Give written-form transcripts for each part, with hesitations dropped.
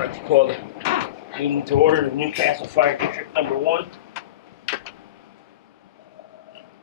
like to call the meeting to order, the Newcastle Fire District number 1.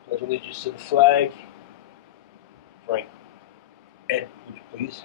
Pledge allegiance to the flag. Frank, Ed, would you please?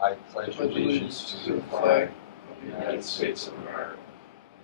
I pledge allegiance to the flag of the United States of America,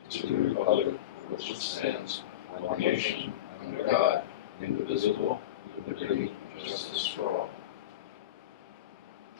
and to the republic for which it stands, one nation, under God, indivisible, with liberty and justice for all.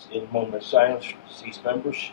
Stand a moment of silence for deceased members.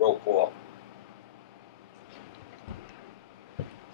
Roll call.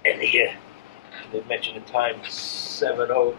And they mentioned the time, 7:08.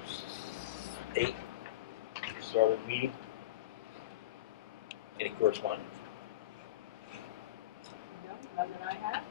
Start of the meeting. Any correspondence? No, none that I have.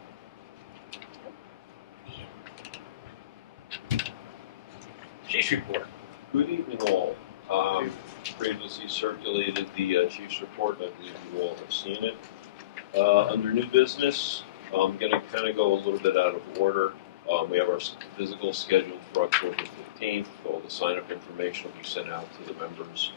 Chief's report. Good evening, all. Previously circulated the Chief's report. I believe you all have seen it. Under new business, I'm going to kind of go a little bit out of order. We have our physical scheduled for October 15th. All the sign-up information will be sent out to the members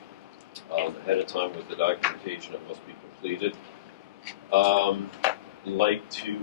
ahead of time with the documentation that must be completed. I'd like to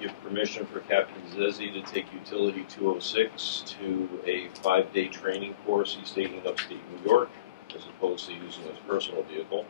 give permission for Captain Zezzi to take Utility 206 to a 5-day training course he's taking upstate New York, as opposed to using his personal vehicle.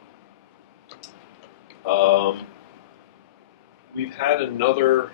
We've had another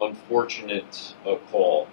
unfortunate call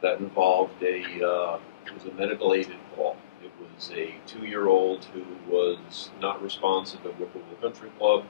that involved it was a medical aided call. It was a 2-year-old who was not responsive at Whippoorwill Country Club.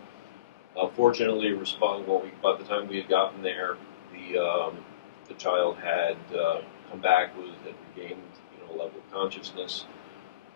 Fortunately, by the time we had gotten there, the child had come back, had regained level of consciousness.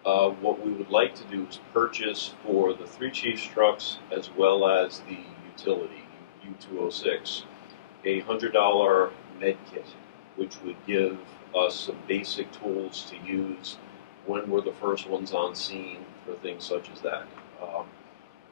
What we would like to do is purchase for the 3 Chiefs trucks as well as the utility U206 a $100 med kit, which would give us some basic tools to use when we're the first ones on scene for things such as that.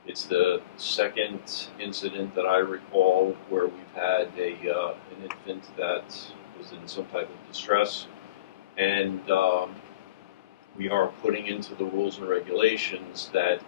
It's the second incident that I recall where we've had an infant that was in some type of distress, and we are putting into the rules and regulations that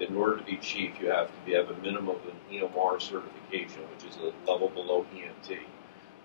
in order to be chief, you have to have a minimum of an EMR certification, which is a level below EMT,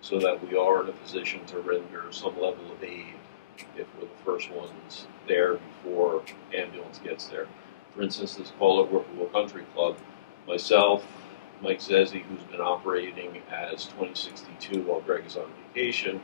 so that we are in a position to render some level of aid if we're the first ones there before ambulance gets there. For instance, this call at Whippoorwill Country Club, myself, Mike Zezzi, who's been operating as 2062 while Greg is on vacation,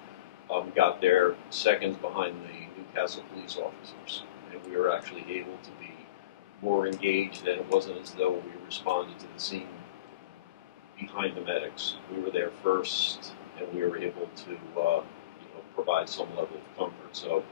got there seconds behind the Newcastle police officers, and we were actually able to be more engaged, and it wasn't as though we responded to the scene behind the medics. We were there first, and we were able to provide some level of comfort. So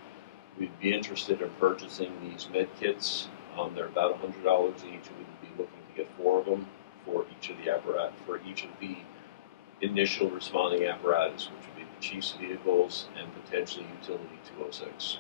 we'd be interested in purchasing these med kits. They're about $100 each. We'd be looking to get 4 of them for each of the initial responding apparatus, which would be the Chief's vehicles and potentially Utility 206.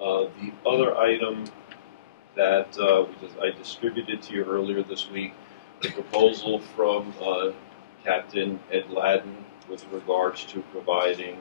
The other item that I distributed to you earlier this week, the proposal from Captain Ed Ladden with regards to providing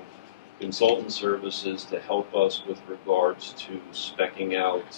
consultant services to help us with regards to speccing out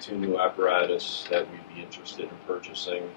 2 new apparatus that we'd be interested in purchasing.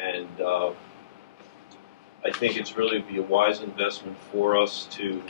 And I think it's really be a wise investment for us to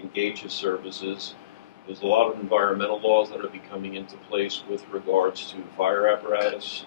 engage his services. There's a lot of environmental laws that are coming into place with regards to fire apparatus.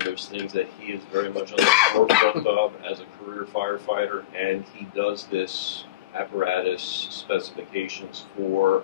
There's things that he is very much on the forefront of as a career firefighter, and he does this apparatus specifications for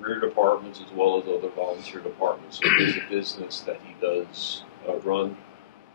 career departments as well as other volunteer departments. So it is a business that he does run.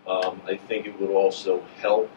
I think it would also help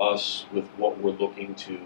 us with what we're looking to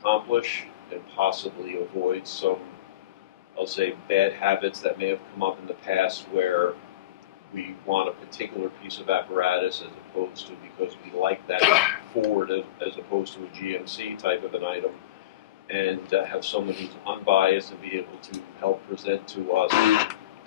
accomplish and possibly avoid some, I'll say, bad habits that may have come up in the past where we want a particular piece of apparatus as opposed to because we like that Ford as opposed to a GMC type of an item, and have someone who's unbiased and be able to help present to us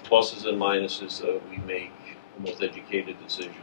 pluses and minuses so that we make the most educated decision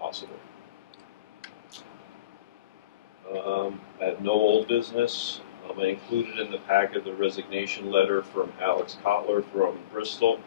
possible. I have no old business. I included in the packet the resignation letter from Alex Kotler from Bristol.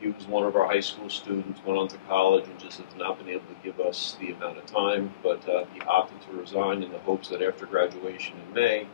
He was one of our high school students, went on to college, and just has not been able to give us the amount of time, but he opted to resign in the hopes that after graduation in May,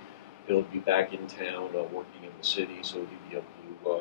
he'll be back in town working in the city, so he'll be able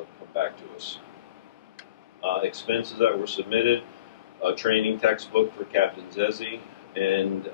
to come back to us. Expenses that were submitted, a training textbook for Captain Zezzi, and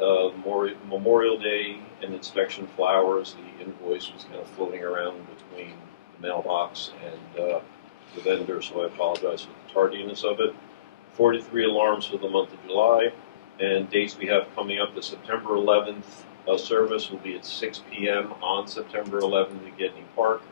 Memorial Day and inspection flowers. The invoice was kind of floating around between the mailbox and the vendor, so I apologize for the tardiness of it. 43 alarms for the month of July, and dates we have coming up. The September 11th service will be at 6 p.m. on September 11th at Getney Park.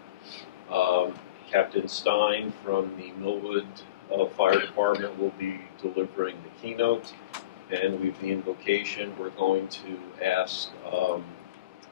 Captain Stein from the Millwood Fire Department will be delivering the keynote, and we've the invocation. We're going to ask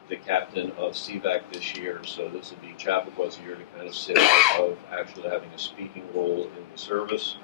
the captain of CVAC this year, so this will be Chappaqua year to kind of sit out of actually having a speaking role in the service.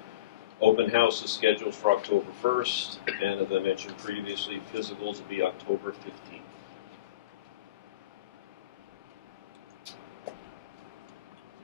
Open house is scheduled for October 1st, and as I mentioned previously, physicals will be October 15th.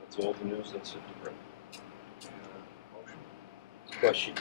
That's all the news that's it to bring. Question.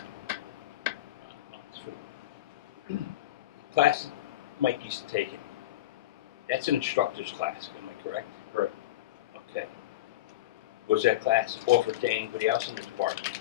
Class Mike used to take it. That's an instructor's class, am I correct? Correct. Okay. Was that class offered to anybody else in the department?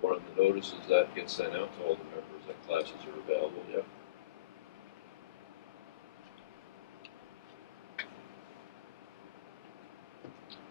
One of the notices that gets sent out to all the members that classes are available, yeah.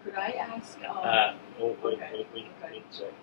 Could I ask? Wait Okay. a second.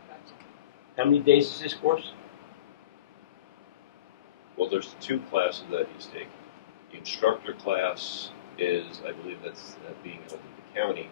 How many days is this course? Well, there's two classes that he's taking. The instructor class is, I believe that's being held at the county.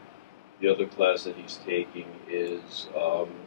The other class that he's taking is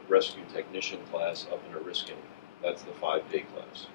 rescue technician class up in Eriskin. That's the 5-day class.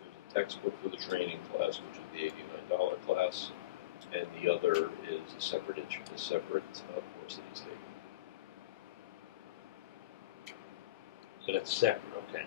There's a textbook for the training class, which is the $89 class, and the other is a separate course that he's taking. So that's separate, okay.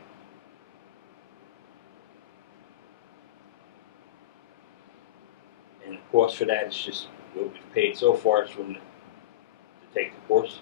And the cost for that is just what we've paid so far is from to take the course?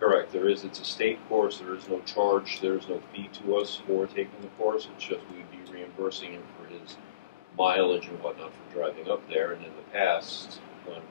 Correct. It's a state course. There is no charge. There is no fee to us for taking the course. It's just we'd be reimbursing him for his mileage and whatnot for driving up there. And in the past, when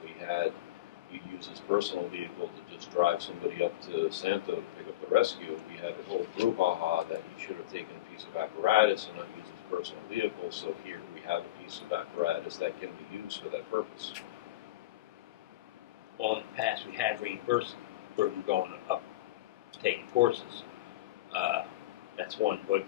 he'd use his personal vehicle to just drive somebody up to Santo to pick up the rescue, we had a whole brouhaha that he should have taken a piece of apparatus and not used his personal vehicle. So here we have a piece of apparatus that can be used for that purpose. Well, in the past, we had reimbursed for him going up, taking courses. That's one. But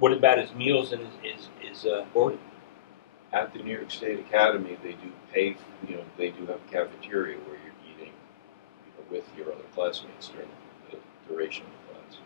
what about his meals and his boarding? At the New York State Academy, they do pay. They do have a cafeteria where you're eating, with your other classmates during the duration of the class.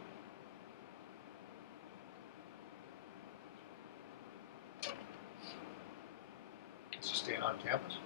Is he staying on campus?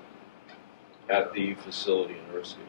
At the facility in Eriskin.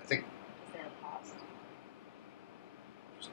I think Is there a cost? just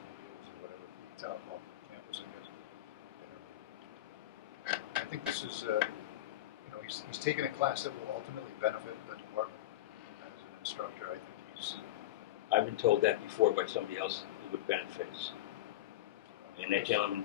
whatever feeds out off campus, I guess. I think this is, he's taking a class that will ultimately benefit the department as an instructor. I think he's. I've been told that before by somebody else who would benefit us. And that gentleman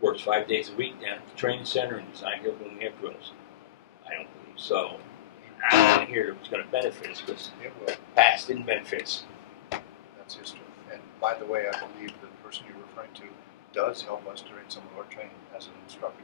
works 5 days a week down at the training center and he's not here when we have drills. I don't believe so. I don't want to hear it was going to benefit us because It will. past didn't benefit us. That's history. And by the way, I believe the person you're referring to does help us during some of our training as an instructor.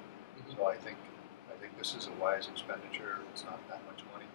So I think this is a wise expenditure. It's not that much money.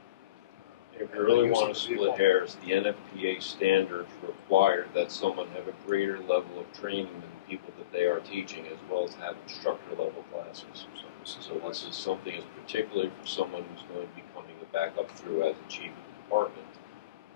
If you really want to split hairs, the NFPA standards require that someone have a greater level of training than the people that they are teaching, as well as have instructor level classes. So this is something as particularly for someone who's going to be coming back up through as a chief of the department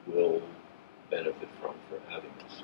will benefit from for having this.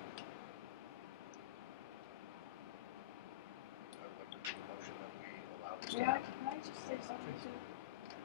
I'd like to make a motion that we allow this to Can happen. I just say something too?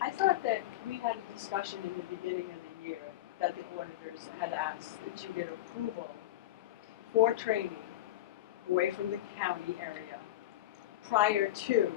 I thought that we had a discussion in the beginning of the year that the auditors had asked to get approval for training away from the county area prior to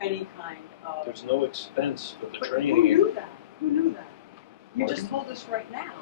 any kind of. There's no expense for the But training. who knew that? Who knew that? You Pardon? just told us right now.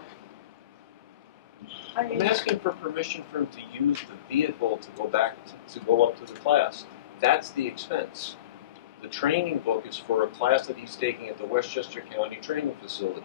I I'm mean, asking for permission for him to use the vehicle to go back to go up to the class. That's the expense. The training book is for a class that he's taking at the Westchester County Training Facility.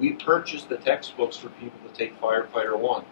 We purchased the textbooks for people to take Firefighter 1.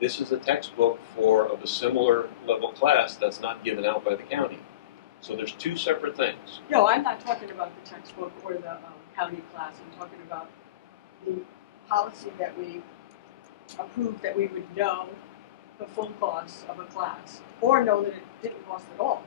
This is a textbook for of a similar level class that's not given out by the county. So there's two separate things. no, I'm not talking about the textbook or the county class. I'm talking about the policy that we approved that we would know the full cost of a class or know that it didn't cost at all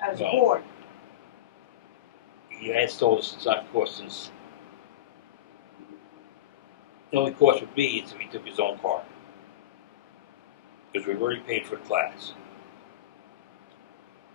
as a No. board. He has told us it's not costing us. The only cost would be is if he took his own car. Because we've already paid for the class.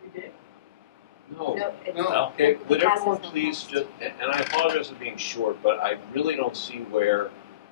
We did. No. No. Okay, The would class everyone has no please cost. just, and I apologize for being short, but I really don't see where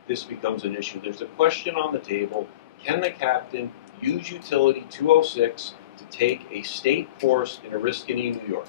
this becomes an issue. There's a question on the table, can the captain use utility 206 to take a state course in Oriskany, New York?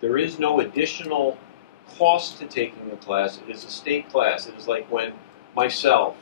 There is no additional cost to taking the class. It is a state class. It is like when myself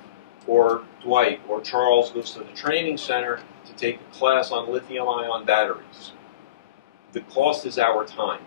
or Dwight or Charles goes to the training center to take a class on lithium-ion batteries. The cost is our time.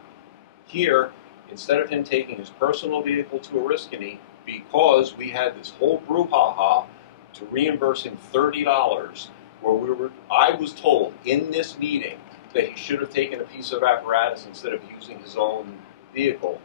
Here, instead of him taking his personal vehicle to Oriskany, because we had this whole brouhaha to reimburse him $30, where I was told in this meeting that he should have taken a piece of apparatus instead of using his own vehicle.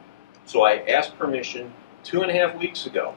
So I asked permission 2.5 weeks ago.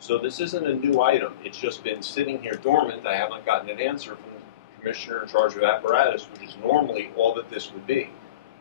So this isn't a new item. It's just been sitting here dormant. I haven't gotten an answer from the commissioner in charge of apparatus, which is normally all that this would be.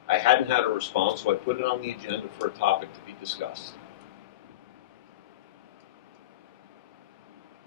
I hadn't had a response, so I put it on the agenda for a topic to be discussed.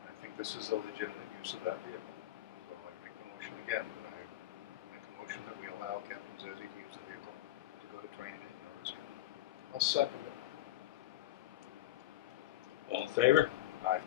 I think this is a legitimate use of that vehicle. So I make the motion again, that I make a motion that we allow Captain Zezzi to use the vehicle to go to training in Oriskany. I'll second it. All in favor? Aye.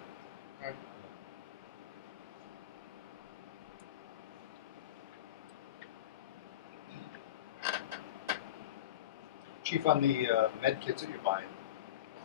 Chief, on the med kits that you're buying,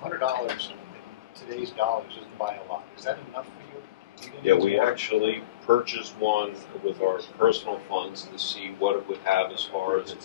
$100 in today's dollars doesn't buy a lot. Is that enough for you? Do you need Yeah, any we more? actually purchased one with our personal funds to see what it would have as far as and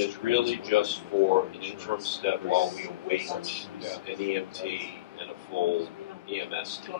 it's really just for an interim step while we await an EMT and a full EMS team.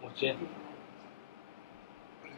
What's in?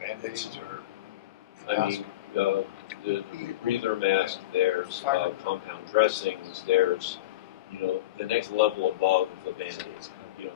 Band-Aids or I mean, the breather mask, there's compound dressings, there's, the next level above the Band-Aids.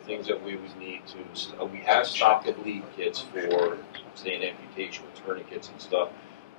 Things that we would need to, we have stocked of lead kits for, say, an amputation with tourniquets and stuff.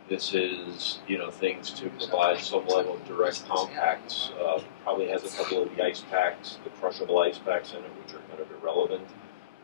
This is, things to provide some level of direct compacts. Probably has a couple of the ice packs, the crushable ice packs in it, which are kind of irrelevant.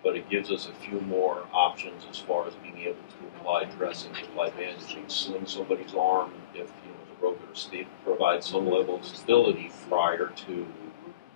But it gives us a few more options as far as being able to apply dressing, apply bandaging, sling somebody's arm if, it's a broken or state, provide some level of stability prior to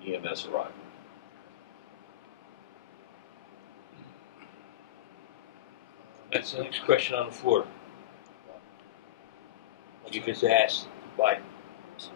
EMS arrival. That's the next question on the floor. You just asked to buy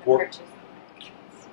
Four- Purchase.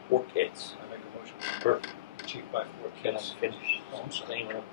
4 kits. I make a motion. Perfect. Chief buy 4 Can I kits. finish? Staying up.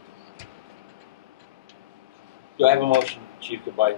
Do I have a motion, Chief, to buy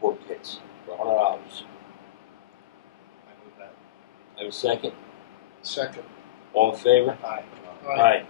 4 kits for $100? I move that. I have a second. Second. All in favor? Aye. Aye.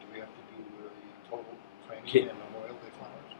Do we have to do the total training Kit. and Memorial Day flowers?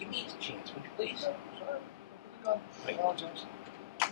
Give me a chance, would you please? Sorry. I apologize.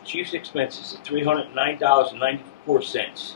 Chief's expenses are $309.94.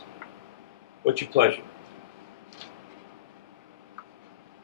What's your pleasure?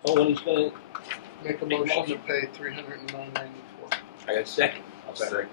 Oh, and he's gonna, Make a motion to pay $309.94. I got a second. I'll second.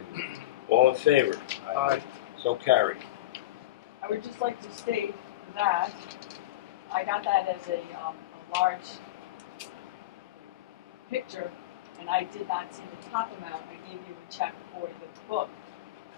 All in favor? Aye. So carried. I would just like to state that I got that as a large picture, and I did not see the top amount. I gave you a check for the book,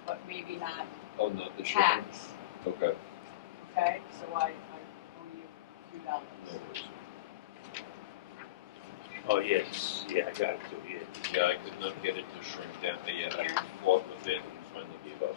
but maybe not Oh, not the shipping? tax, Okay. okay? So I owe you a few dollars. No worries. Oh, yes, yeah, I got it too, yeah. Yeah, I could not get it to shrink down. Yeah, I fought with it and finally gave up.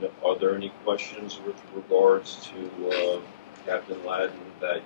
Now, are there any questions with regards to Captain Ladden that you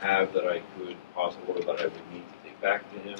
have that I could possibly, or that I would need to take back to him?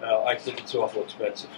Well, I think it's awful expensive.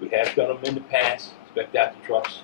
We have done them in the past, spec'd out the trucks.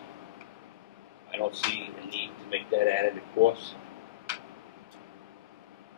I don't see a need to make that added cost.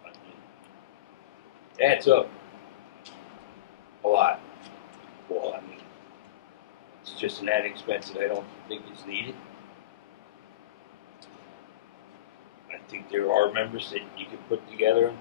I mean, adds up a lot. Well, I mean, it's just an added expense that I don't think is needed. I think there are members that you can put together and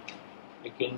you can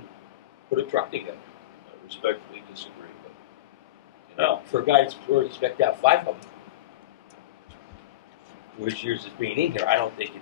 put a truck together. I respectfully disagree, but No, for a guy that's already spec'd out 5 of them, which yours is being in here, I don't think it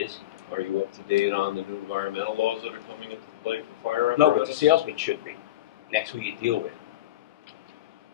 is. are you up to date on the new environmental laws that are coming into play for fire No, apparatus? but the salesman should be. And that's who you deal with.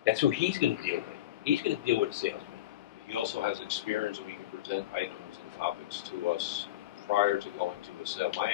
That's who he's going to deal with. He's going to deal with the salesman. He also has experience, and we can present items and topics to us prior to going to a sale. My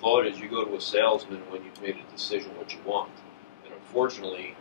thought is you go to a salesman when you've made a decision what you want. And unfortunately,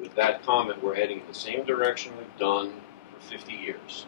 with that comment, we're heading in the same direction we've done for 50 years.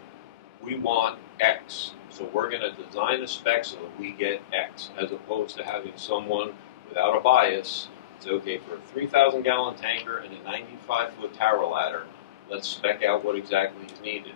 We want X, so we're going to design a spec so that we get X, as opposed to having someone without a bias say, okay, for a 3,000 gallon tanker and a 95-foot tower ladder, let's spec out what exactly is needed,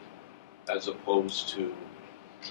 as opposed to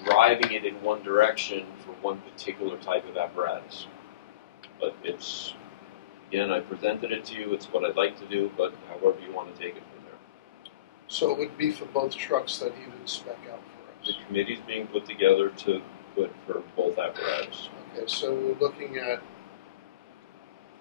driving it in one direction for one particular type of apparatus. But it's, again, I presented it to you, it's what I'd like to do, but however you want to take it from there. So it would be for both trucks that he would spec out for The us. committee's being put together to put for both apparatus. Okay, so we're looking at,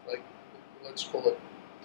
like, let's call it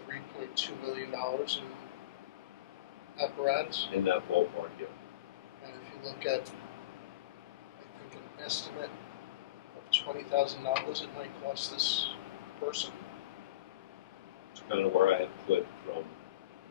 $3.2 million in apparatus. In that ballpark, yeah. And if you look at, I think, an estimate of $20,000 it might cost this person It's kind of where I had put from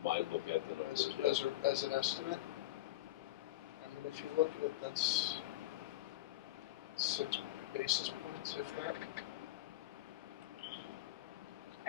my look at the numbers. as an estimate. I mean, if you look at it, that's 6 basis points, if that.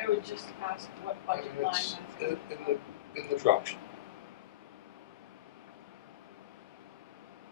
I would just ask what I budget mean, line it's that's in the Trucks.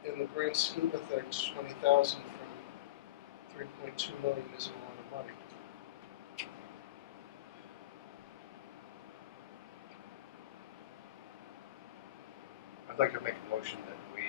in the grand scheme of things, 20,000 from 3.2 million isn't a lot of money. I'd like to make a motion that we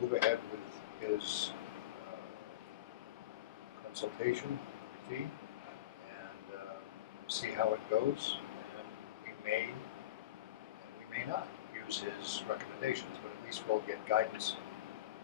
move ahead with his consultation fee and see how it goes. And we may and we may not use his recommendations, but at least we'll get guidance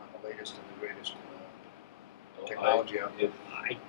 on the latest and the greatest technology out there.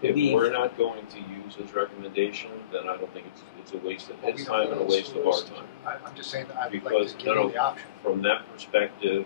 If we're not going to use his recommendation, then I don't think it's a waste of his time and a waste of our time. I'm just saying that I'd like Because to give you the option. from that perspective,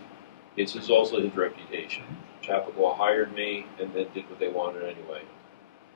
it's also his reputation. Chappaqua hired me and then did what they wanted anyway.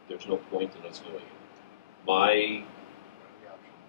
There's no point in us doing it.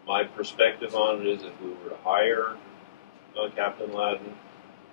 My perspective on it is if we were to hire Captain Ladden,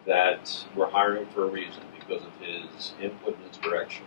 that we're hiring for a reason because of his input and his direction.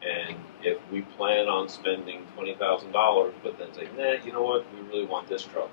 And if we plan on spending $20,000, but then say, nah, you know what, we really want this truck,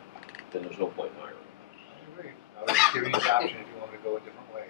then there's no point in hiring. I agree. I was giving you the option if you want to go a different way.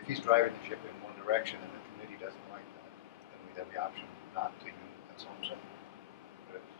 If he's driving the ship in one direction and the committee doesn't like that, then we'd have the option not to use it. That's all I'm saying.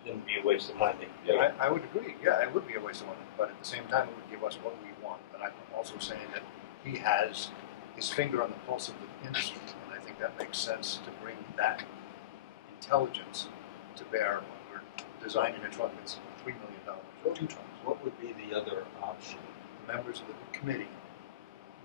It would be a waste of money. Yeah. I would agree. Yeah, it would be a waste of money, but at the same time, it would give us what we want. But I'm also saying that he has his finger on the pulse of the industry, and I think that makes sense to bring that intelligence to bear when we're designing a truck that's $3 million or 2 trucks. What would be the other option? Members of the committee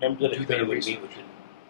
Remember that the Do their committee would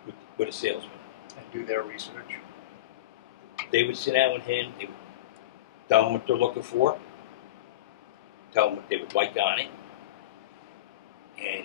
meet with a salesman. and do their research. They would sit down with him, they would tell him what they're looking for, tell him what they would like on it, and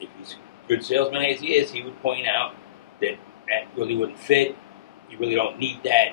if he's a good salesman as he is, he would point out that that really wouldn't fit, you really don't need that,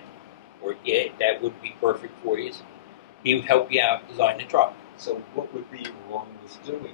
or yeah, that would be perfect for you. He would help you out design the truck. So what would be wrong with doing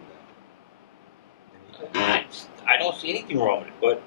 that? Anything? I don't see anything wrong with it, but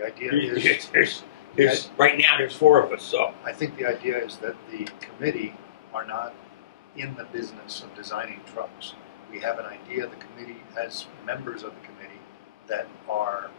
The idea is, there's right now there's 4 of us, so I think the idea is that the committee are not in the business of designing trucks. We have an idea, the committee has members of the committee that are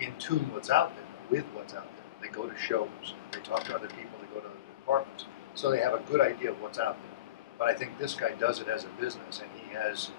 in tune what's out there, with what's out there. They go to shows, they talk to other people, they go to other departments. So they have a good idea of what's out there. But I think this guy does it as a business, and he has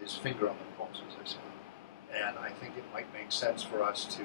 his finger on the pulse, as I say. And I think it might make sense for us to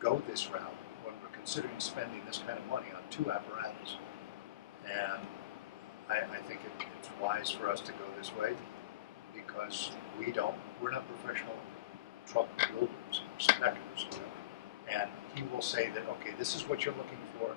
go this route when we're considering spending this kind of money on 2 apparatus. And I think it's wise for us to go this way because we're not professional truck builders, specters, whatever. And he will say that, okay, this is what you're looking for.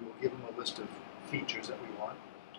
We will give him a list of features that we want.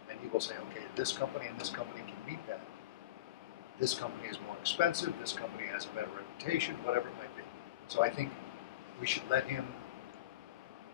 And he will say, okay, this company and this company can meet that. This company is more expensive, this company has a better reputation, whatever it might be. So I think we should let him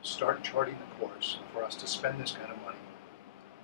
start charting the course for us to spend this kind of money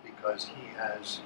because he has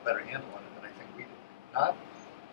a better handle on it than I think we do. Not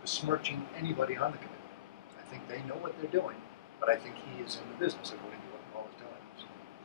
besmirching anybody on the committee. I think they know what they're doing, but I think he is in the business according to what Paul is doing.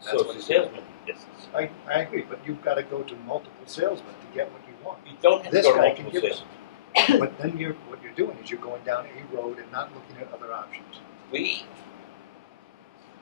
so it's a salesman business. I agree, but you've got to go to multiple salesmen to get what you want. You don't have This to go to guy can multiple give salesmen. us. But then what you're doing is you're going down a road and not looking at other options.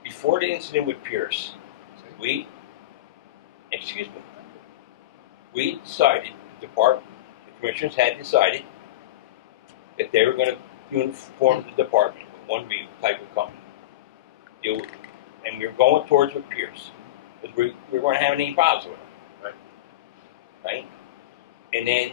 Before the incident with Pierce, See? we decided, the commissioners had decided that they were going to uniform the department with one type of company. And we were going towards with Pierce, because we weren't having any problems with them. Right? And then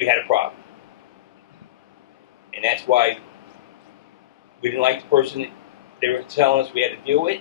we had a problem. And that's why we didn't like the person that they were telling us we had to deal with.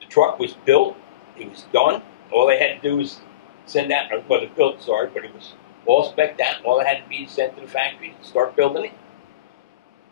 The truck was built, it was done. All they had to do was send out, or was built, sorry, but it was all spec'd out. All it had to be sent to the factory to start building it.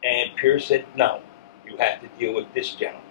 And Pierce said, no, you have to deal with this gentleman.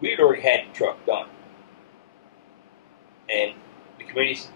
We had already had the truck done. And the committee said,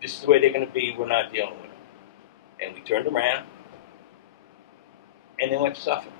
this is the way they're going to be, we're not dealing with it. And we turned around, and they went to Suffolk.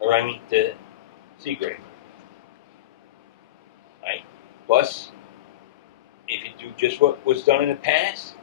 Or I mean to Seagrave. Right? Plus, if you do just what was done in the past,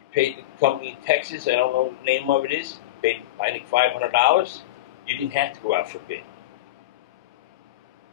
you paid the company in Texas, I don't know what the name of it is, you paid, I think, $500, you didn't have to go out for bid.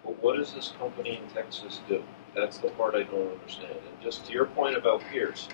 But what does this company in Texas do? That's the part I don't understand. And just to your point about Pierce,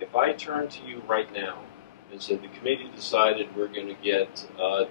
if I turn to you right now and said the committee decided we're going to get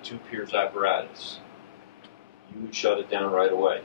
2 Pierce apparatus, you would shut it down right away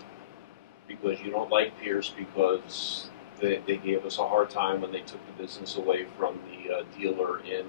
because you don't like Pierce because they gave us a hard time when they took the business away from the dealer in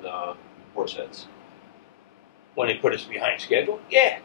Horseheads. When they put us behind schedule, yeah.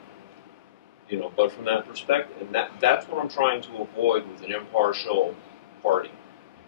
You know, but from that perspective, and that's what I'm trying to avoid with an impartial party.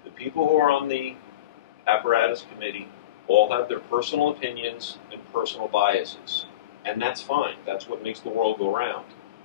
The people who are on the apparatus committee all have their personal opinions and personal biases, and that's fine. That's what makes the world go round.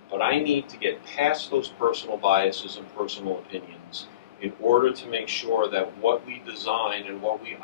But I need to get past those personal biases and personal opinions in order to make sure that what we design and what we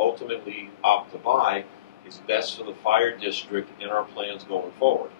ultimately opt to buy is best for the fire district and our plans going forward.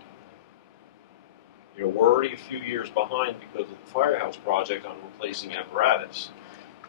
You know, we're already a few years behind because of the firehouse project on replacing apparatus.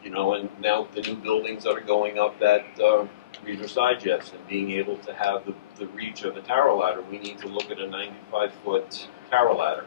You know, and now the new buildings that are going up at Reader's Digest and being able to have the reach of a tower ladder, we need to look at a 95-foot tower ladder.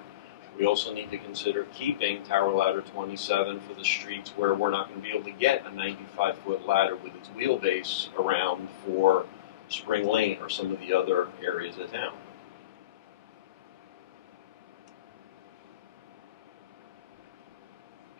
We also need to consider keeping tower ladder 27 for the streets where we're not going to be able to get a 95-foot ladder with its wheelbase around for Spring Lane or some of the other areas of town.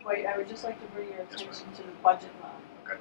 Wait, I would just like to bring your attention to the budget line. Okay.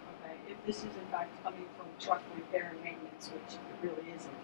If this is in fact coming from truck repair and maintenance, which it really isn't,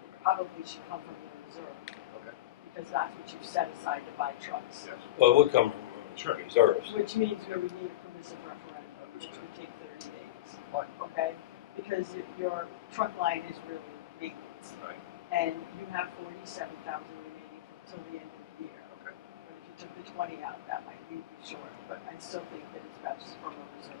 it probably should come from the reserve. Okay. Because that's what you've set aside to buy trucks. Yes. Well, it would come from Sure. reserves. Which means we would need a permissive referendum, which would take 30 days. Fine. Okay? Because your truck line is really maintenance. Right. And you have $47,000 remaining until the end of the year. Okay. But if you took the 20 out, that might be short, but I still think that it's best from a reserve,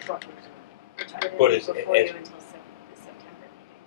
truck reserve. Which wouldn't But be it's- before it's- you until the September meeting.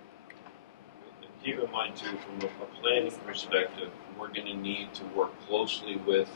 And keep in mind too, from a planning perspective, we're gonna need to work closely with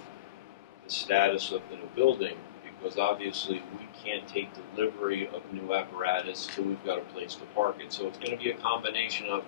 the status of the new building, because obviously we can't take delivery of new apparatus till we've got a place to park it. So it's gonna be a combination of,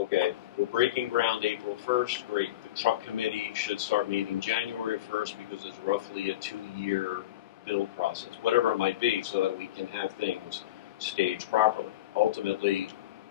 okay, we're breaking ground April 1st, great. The truck committee should start meeting January 1st because it's roughly a 2-year build process, whatever it might be, so that we can have things staged properly. Ultimately,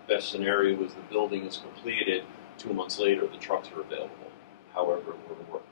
best scenario is the building is completed, 2 months later the trucks are available, however it would work.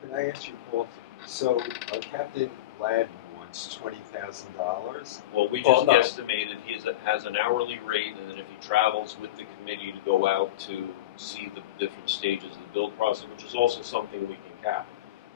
Can I ask you, Paul? So Captain Ladd wants $20,000. Well, we Oh, just no. estimated he has an hourly rate, and then if he travels with the committee to go out to see the different stages of the build process, which is also something we can cap.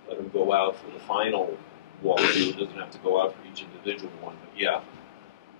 Let him go out for the final walkthrough. It doesn't have to go out for each individual one. But yeah,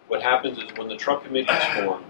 what happens is when the truck committee is formed,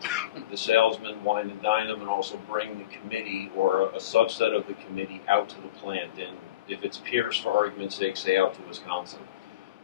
the salesmen wine and dine them and also bring the committee or a subset of the committee out to the plant. And if it's Pierce, for argument's sake, say out to Wisconsin,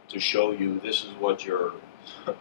to show you this is what your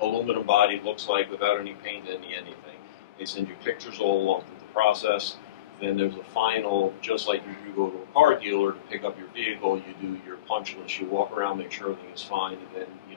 aluminum body looks like without any paint, anything. They send you pictures all along through the process. Then there's a final, just like if you go to a car dealer to pick up your vehicle, you do your punch list, you walk around, make sure everything is fine, and then you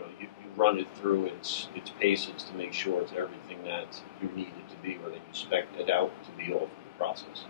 run it through its paces to make sure it's everything that you need it to be, or that you spec it out to be all through the process.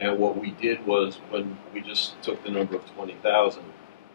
And what we did was, when we just took the number of 20,000,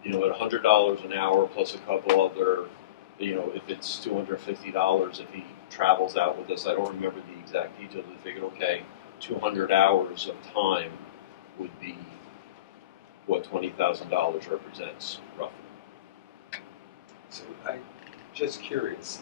at $100 an hour plus a couple other, if it's $250 if he travels out with us. I don't remember the exact details. We figured, okay, 200 hours of time would be what $20,000 represents, roughly. So I'm just curious,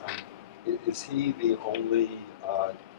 is he the only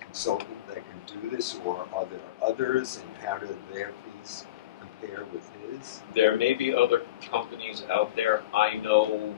consultant that can do this, or are there others, and how do their fees compare with his? There may be other companies out there. I know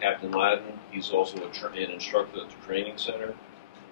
Captain Ladden. He's also an instructor at the training center,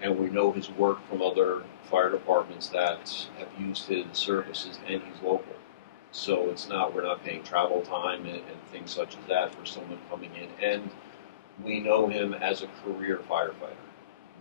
and we know his work from other fire departments that have used his services, and he's local. So we're not paying travel time and things such as that for someone coming in. And we know him as a career firefighter,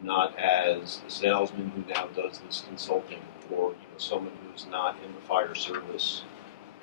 not as a salesman who now does this consulting, or someone who's not in the fire service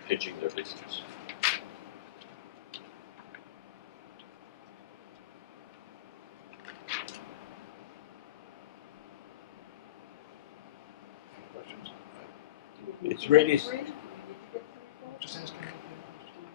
pitching their business. Questions? It's ready. Do we need to get 3 quotes? Just asking. Do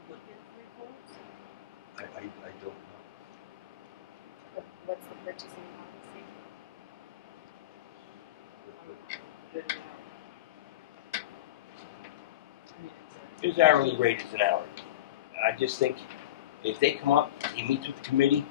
we get 3 quotes? I don't know. What's the purchasing policy? Then, I mean, His hourly rate is an hour. I just think if they come up, he meets with the committee,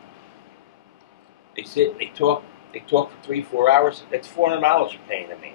they sit, they talk for 3-4 hours, that's $400 you're paying the man.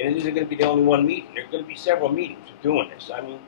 And it isn't going to be the only one meeting. There's going to be several meetings of doing this. I mean,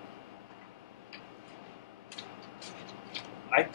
I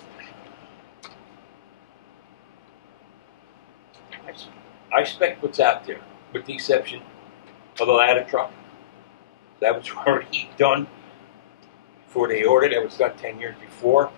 expect what's out there, with the exception of the ladder truck. That was already done before they ordered. That was done 10 years before.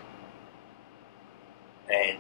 And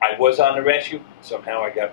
I was on the rescue. Somehow I got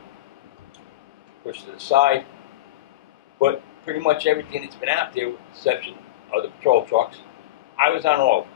pushed to the side. But pretty much everything that's been out there, with the exception of the patrol trucks, I was on all of them.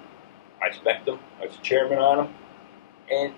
I expect them. I was chairman on them. And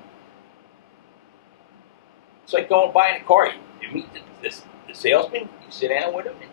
it's like going buying a car. You meet the salesman, you sit down with him, and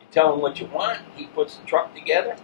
you tell him what you want. He puts the truck together,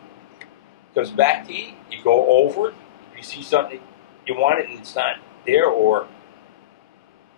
goes back to you, you go over it. If you see something you want it and it's not there, or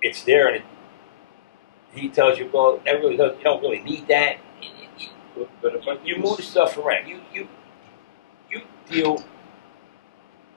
it's there and he tells you, well, that really doesn't, you don't really need that. But if I You move the stuff around. You deal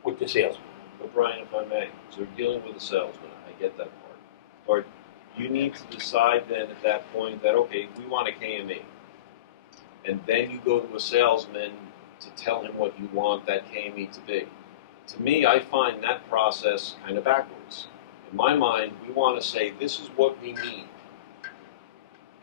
with the salesman. But Brian, if I may, so we're dealing with a salesman. I get that part. But you need to decide then at that point that, okay, we want a KME. And then you go to a salesman to tell him what you want that KME to be. To me, I find that process kind of backwards. In my mind, we want to say, this is what we need.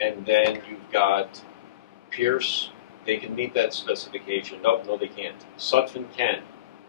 And then you've got Pierce, they can meet that specification. No, they can't. Sutphen can,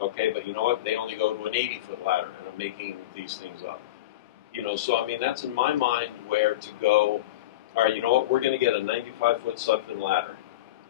okay, but you know what? They only go to an 80-foot ladder, and I'm making these things up. So I mean, that's in my mind where to go, all right, you know what? We're going to get a 95-foot Sutphen ladder.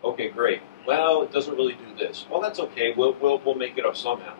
Okay, great. Well, it doesn't really do this. Well, that's okay. We'll make it up somehow.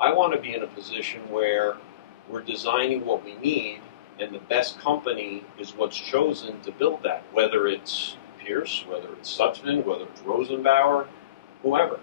I want to be in a position where we're designing what we need, and the best company is what's chosen to build that, whether it's Pierce, whether it's Sutphen, whether it's Rosenbauer, whoever.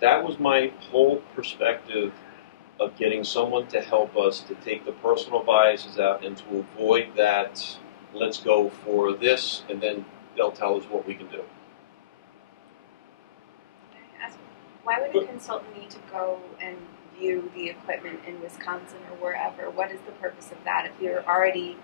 That was my whole perspective of getting someone to help us to take the personal biases out and to avoid that, let's go for this, and then they'll tell us what we can do. Why would a consultant need to go and view the equipment in Wisconsin or wherever? What is the purpose of that? If you're already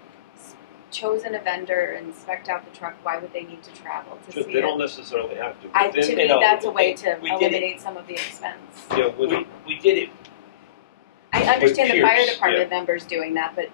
chosen a vendor and spec'd out the truck, why would they need to travel to see it? They don't necessarily have to. To me, that's a way to eliminate some of the expense. Yeah, we did it. I understand the Pierce, fire department members doing that, but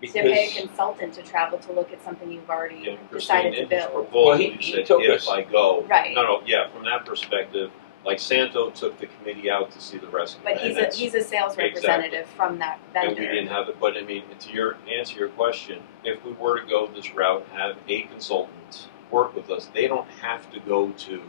because to pay a consultant to travel to look at something you've already decided to build. Proposal, Well, he he said, took if us. I go. Right. No, from that perspective, like Santo took the committee out to see the rescue. But he's a sales representative from that vendor. And we didn't have it, but I mean, to answer your question, if we were to go this route, have a consultant work with us, they don't have to go to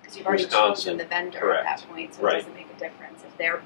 because you've already Wisconsin. chosen the vendor Correct. at that point, so Right. it doesn't make a difference if they're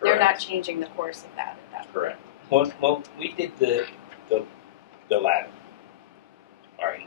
Correct. not changing the course of that at that point. Correct. Well, we did the ladder. All right.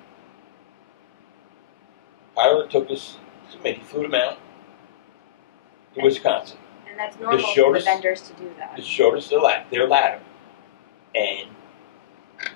Pilot took us he flew them out to Wisconsin. And that's normal Just for showed the us- vendors to do that. Just showed us their ladder. And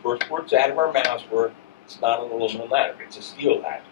first words out of our mouths were, it's not an aluminum ladder, it's a steel ladder.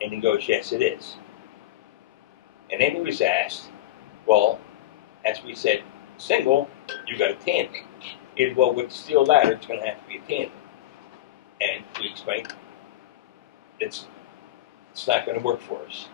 And he goes, yes, it is. And then he was asked, well, as we said, single, you got a tandem. Well, with the steel ladder, it's going to have to be a tandem. And we explained, it's not going to work for us.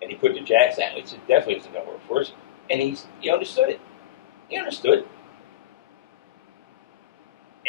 And he put the jacks out, and he said, definitely isn't going to work for us. And he understood it. He understood.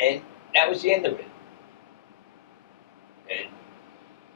And that was the end of it. And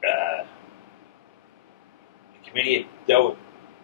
the committee had dealt with,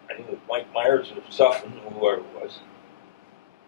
I think it was Mike Myers or Sutphen, or whoever it was.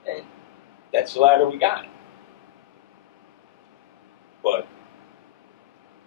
And that's the ladder we got. But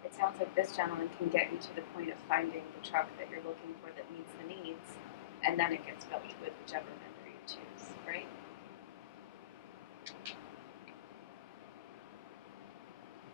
It sounds like this gentleman can get you to the point of finding the truck that you're looking for that meets the needs, and then it gets built with whichever vendor you choose, right?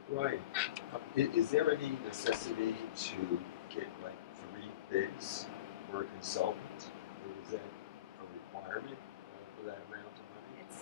Right. Is there any necessity to get like 3 bids for a consultant? Is that a requirement for that amount of money? It's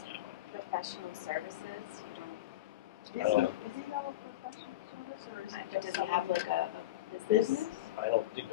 professional services. You don't. Is he our professional service or is he Does just he have like a business? I don't think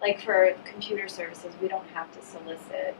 Like for computer services, we don't have to solicit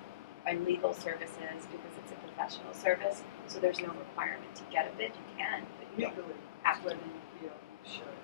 and legal services because it's a professional service. So there's no requirement to get a bid. You can, but you don't Legally, have to. whether you feel you should.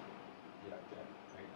Yeah,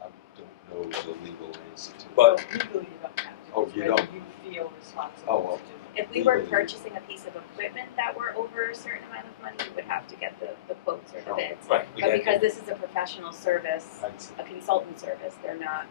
I don't know the legal answer to But- Well, legally you don't have to. Oh, it's you whether don't? you feel responsible Oh, well. to do it. If we were Legally. purchasing a piece of equipment that were over a certain amount of money, we would have to get the quotes or the Oh, bids. right. But because this is a professional service, I'd say- a consultant service, there's no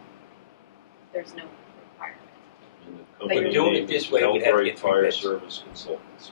requirement. And the But company you're doing name it this is way, we'd have to Belgrade get 3 Fire bids. Service Consultants.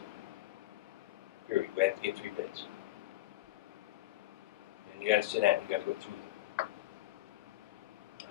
period. We have to get 3 bids. And you got to sit down. You got to go through them.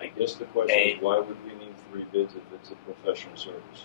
I guess the question is, why would we need 3 bids if it's a professional service?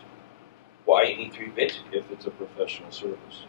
Why you need 3 bids? If it's a professional service.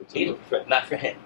It's a Not for him.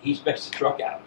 He specs the truck out.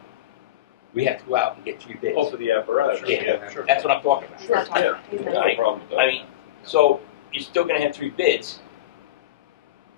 We have to go out and get 3 bids. for the apparatus. Yeah, sure. That's what I'm talking about. He's not talking Yeah, about, he's not no Right. problem with that. I mean, so you're still going to have 3 bids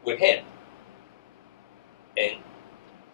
with him. And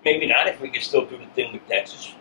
maybe not if we can still do the thing with Texas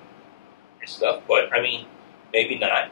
and stuff, but I mean, maybe not.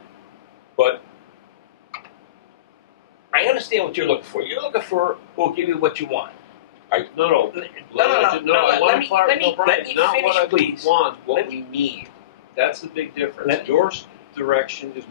But I understand what you're looking for. You're looking for, we'll give you what you want. No, I want I to want to clarify. No, Brian, let me not finish, what I please. want, what Let we need. That's the big difference. Let- Your direction is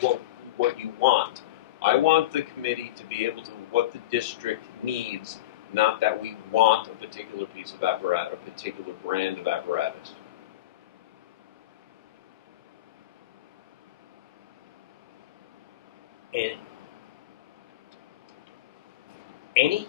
what you want. I want the committee to be able to what the district needs, not that we want a particular piece of apparatus, a particular brand of apparatus. And any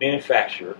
manufacturer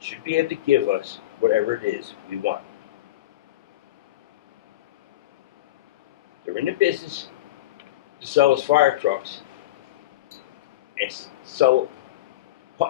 should be able to give us whatever it is we want. They're in the business to sell us fire trucks and sell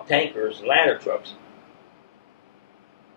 tankers and ladder trucks.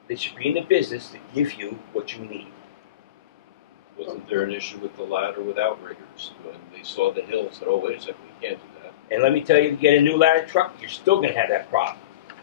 They should be in the business to give you what you need. Wasn't there an issue with the ladder with outriggers when they saw the hill and said, "Oh, wait a second, we can't do that"? And let me tell you, to get a new ladder truck, you're still going to have that problem.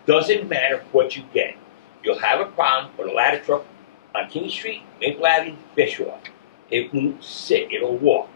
Doesn't matter what you get. You'll have a problem with a ladder truck on King Street, Maple Avenue, Bischoff. It won't sit. It'll walk.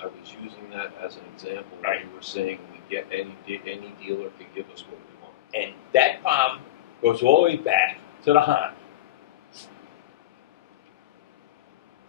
I was using that as an example when Right. you were saying we get any dealer can give us what we want. And that problem goes all the way back to the Honda.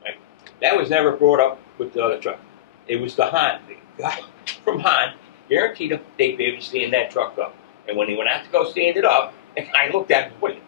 Right? That was never brought up with the other truck. It was the Honda. The guy from Honda guaranteed them they'd be able to stand that truck up. And when he went out to go stand it up, and I looked at him, wait,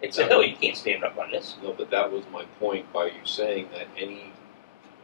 it's a hill. You can't stand up on this. No, but that was my point by you saying that any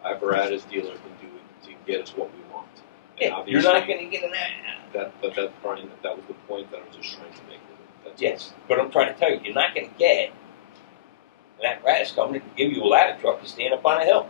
apparatus dealer can do it to get us what we want. And Yeah, you're not going to get an But that's Brian. That was the point that I was just trying to make. That's Yes, but I'm trying to tell you, you're not going to get an apparatus company to give you a ladder truck to stand up on a hill.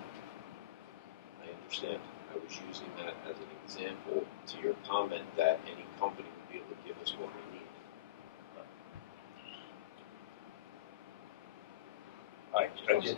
I understand. I was using that as an example to your comment that any company would be able to give us what we need.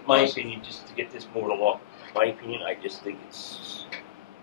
My opinion, just to get this moving along, my opinion, I just think it's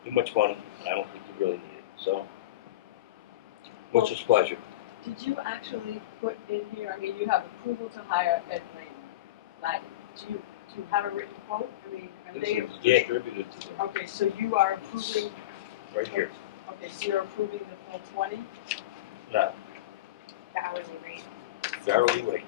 too much money. I don't think you really need it. So, what's your pleasure? Did you actually put in here, I mean, you have approval to hire Ed Lane. Like, do you have a written quote? I mean, are This they, is Yeah. distributed to them. okay, so you are approving, Right here. okay, so you're approving the full 20? No, The hourly rate. hourly rate.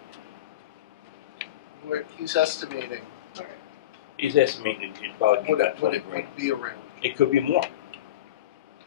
He's estimating, He's estimating it'd probably be would about it, 20 would grand. it be around? It could be more.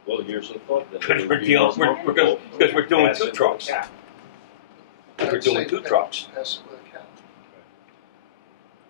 Well, here's the thought then. Because It we're would be dealing, more we're, comfortable because we're doing passing two the trucks. cap. We're I'd doing say two trucks. pass it with a cap.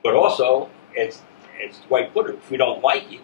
But also, as Dwight put it, if we don't like it,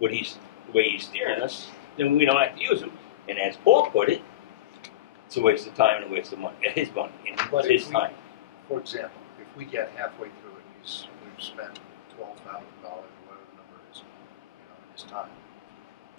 the way he's steering us, then we don't have to use him. And as Paul put it, it's a waste of time and a waste of money, his money, and But his if we- time. For example, if we get halfway through it, we've spent $12,000 or whatever the number is, in his time.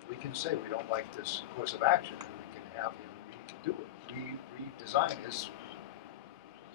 We can say we don't like this course of action, and we can have him redo it, redesign his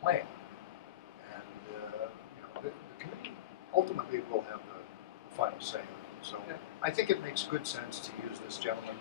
plan. And, the committee ultimately will have the final say. So I think it makes good sense to use this gentleman.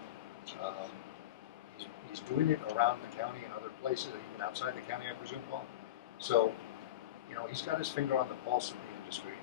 He's doing it around the county and other places, even outside the county, I presume, Paul. So, he's got his finger on the pulse of the industry.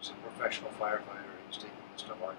He's a professional firefighter. He's taking this to heart.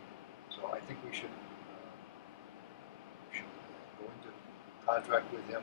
So I think we should go into contract with him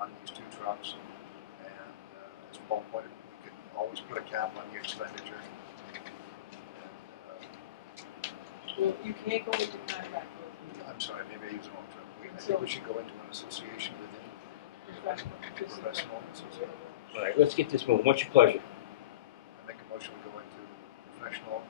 on these two trucks. And as Paul pointed, we could always put a cap on the expenditure. Well, you can't go into contract with I'm sorry, maybe I used the wrong term. I think we should go into an association with him, professional. This is professional association. All right, let's get this moving. What's your pleasure? I make a motion to go into a professional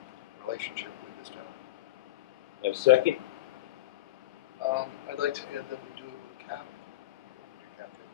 relationship with this gentleman. Have a second? I'd like to add that we do it with a cap. You have to-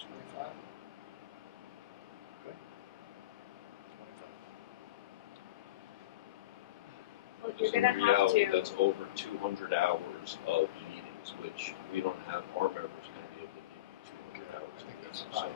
25. Okay. 25. Well, you're So gonna in have reality, to. that's over 200 hours of meetings, which we don't have. Our members going to be able to give you 200 hours. I think that's of fine.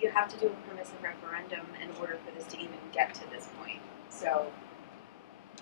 You have to do a permissive referendum in order for this to even get to this point. So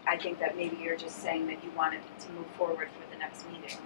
I think that maybe you're just saying that you want it to move forward for the next meeting.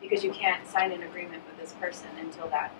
Because you can't sign an agreement with this person until that.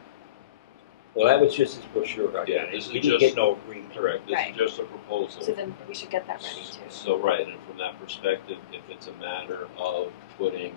Well, that was just his brochure. Right? Yeah, this is We didn't just- get no agreement. Correct. This Right. is just a proposal. So then we should get that ready too. So right, and from that perspective, if it's a matter of putting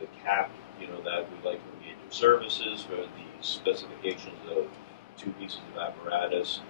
the cap, that we'd like to engage in services for the specifications of two pieces of apparatus,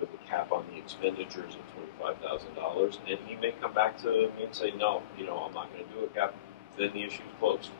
with a cap on the expenditures of $25,000, and he may come back to me and say, no, I'm not going to do a cap. Then the issue is closed.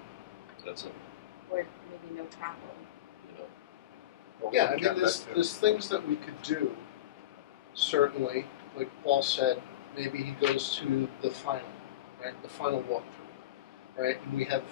That's it. Or maybe no travel. Yeah, I mean, there's things that we could do, certainly, like Paul said, maybe he goes to the final, right, the final walkthrough, right, and we have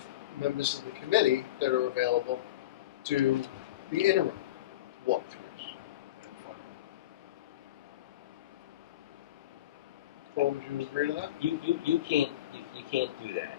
members of the committee that are available to the interim walkthroughs. Paul, would you agree to that? You can't do that.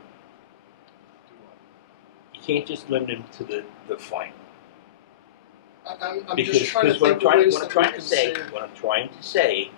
You can't just limit him to the final. I'm Because just trying to what think of ways that we can what I'm trying to say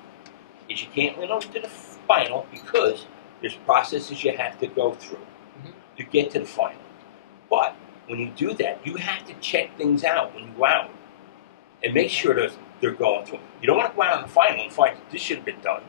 is you can't limit him to the final because there's processes you have to go through to get to the final. But when you do that, you have to check things out when you go out and make sure that they're going through. You don't want to go out on the final and find that this should have been done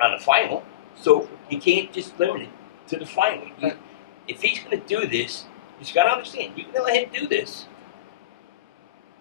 on the final. So you can't just limit it to the final. If he's going to do this, he's got to understand, you can let him do this.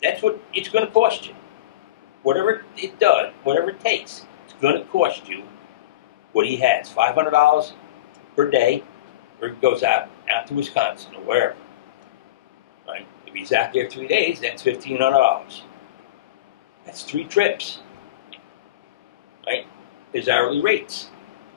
That's what it's going to cost you. Whatever it does, whatever it takes, it's going to cost you what he has. $500 per day, or he goes out to Wisconsin or wherever. Right? If he's out there 3 days, that's $1,500. That's 3 trips. Right? His hourly rates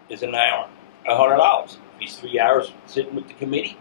is an hour, $100. If he's 3 hours sitting with the committee,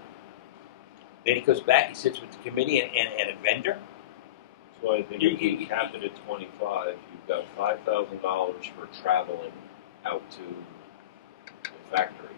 then he goes back, he sits with the committee and a vendor. So I think if you cap it at 25, you've got $5,000 for traveling out to the factory,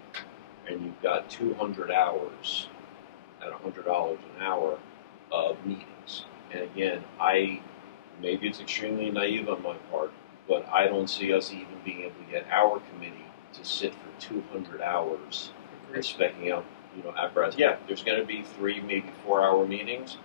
and you've got 200 hours at $100 an hour of meetings. And again, maybe it's extremely naive on my part, but I don't see us even being able to get our committee to sit for 200 hours specking out, apparatus. Yeah, there's going to be 3, maybe 4-hour meetings,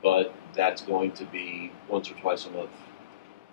but that's going to be once or twice a month.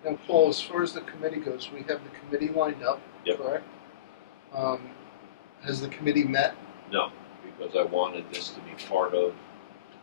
Now, Paul, as far as the committee goes, we have the committee lined up, Yep. correct? Has the committee met? No, because I wanted this to be part of,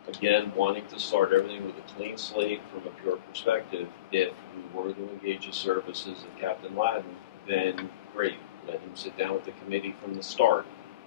again, wanting to start everything with a clean slate from a pure perspective. If we were to engage the services of Captain Ladden, then great, let him sit down with the committee from the start.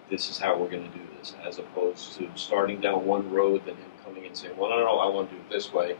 This is how we're going to do this, as opposed to starting down one road and him coming in and saying, well, no, I want to do it this way,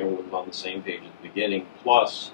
and we're on the same page at the beginning. Plus,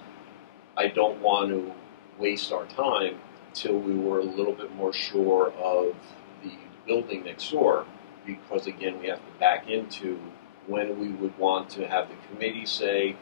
I don't want to waste our time till we were a little bit more sure of the building next door, because again, we have to back into when we would want to have the committee say,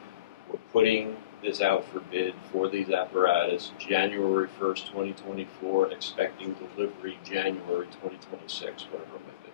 we're putting this out for bid for these apparatus January 1st, 2024, expecting delivery January 2026, whatever it might be.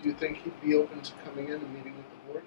Do you think he'd be open to coming in and meeting with the board?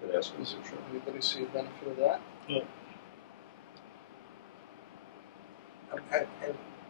Could ask him. Does anybody see a benefit of that? Yeah.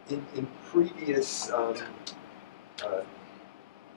In previous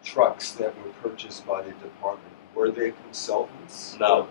trucks that were purchased by the department, were they consultants? No.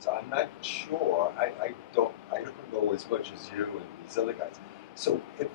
So I'm not sure. I don't know as much as you and these other guys. So if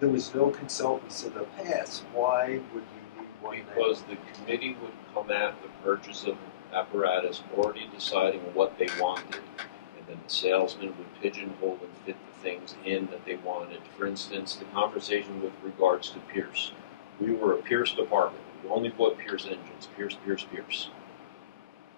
there was no consultants in the past, why would you need one now? Because the committee would come at the purchase of apparatus already deciding what they wanted, and then the salesman would pigeonhole and fit the things in that they wanted. For instance, the conversation with regards to Pierce. We were a Pierce department. We only bought Pierce engines, Pierce.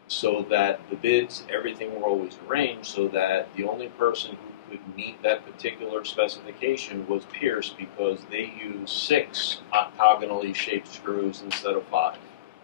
So that the bids, everything were always arranged so that the only person who could meet that particular specification was Pierce, because they use 6 octagonally shaped screws instead of 5.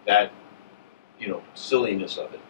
That, silliness of it.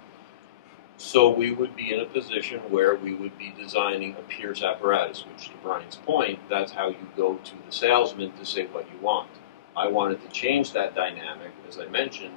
So we would be in a position where we would be designing a Pierce apparatus, which, to Brian's point, that's how you go to the salesman to say what you want. I wanted to change that dynamic, as I mentioned,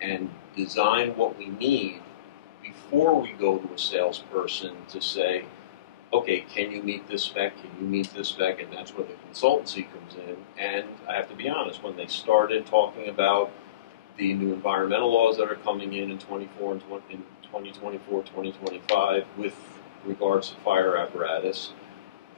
and design what we need before we go to a salesperson to say, okay, can you meet this spec? Can you meet this spec? And that's where the consultancy comes in. And I have to be honest, when they started talking about the new environmental laws that are coming in 2024 and 2025 with regards to fire apparatus,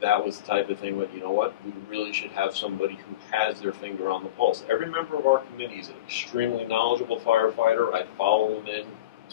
that was the type of thing that, you know what, we really should have somebody who has their finger on the pulse. Every member of our committee is an extremely knowledgeable firefighter. I'd follow them in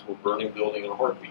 to a burning building in a heartbeat.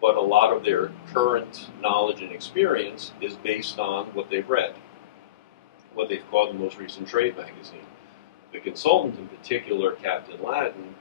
But a lot of their current knowledge and experience is based on what they've read, what they've called in the most recent trade magazine. The consultant in particular, Captain Ladden,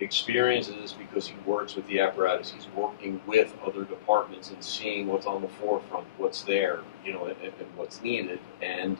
experiences this because he works with the apparatus. He's working with other departments and seeing what's on the forefront, what's there, you know, and what's needed, and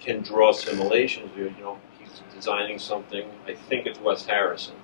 can draw simulations. You know, he's designing something. I think it's West Harrison.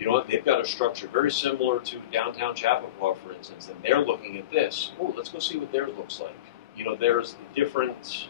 You know what? They've got a structure very similar to downtown Chappaqua, for instance, and they're looking at this. Oh, let's go see what theirs looks like. You know, there's different.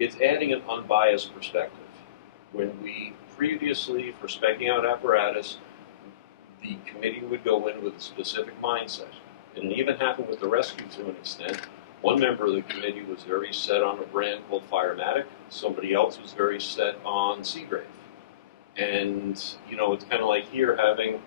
It's adding an unbiased perspective. When we previously, for speccing out apparatus, the committee would go in with a specific mindset. And it even happened with the rescue to an extent. One member of the committee was very set on a brand called Firematic. Somebody else was very set on Seagrave. And, you know, it's kind of like here having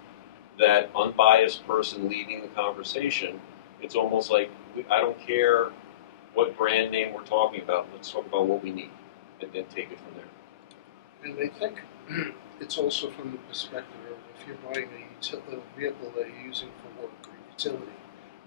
that unbiased person leading the conversation. It's almost like, I don't care what brand name we're talking about. Let's talk about what we need and then take it from there. And I think it's also from the perspective of if you're buying a vehicle that you're using for work or utility,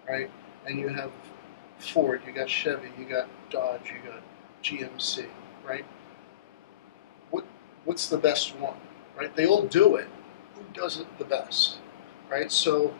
right? And you have Ford, you got Chevy, you got Dodge, you got GMC, right? What's the best one, right? They all do it. Who does it the best, right? So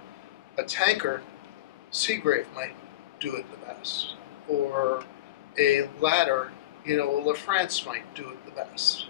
a tanker, Seagrave might do it the best, or a ladder, you know, a LaFrance might do it the best.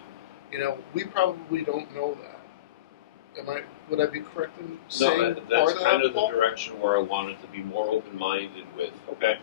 You know, we probably don't know that. Would I be correct in saying No, part that's of that, kind of the Paul? direction where I wanted to be more open-minded with, okay,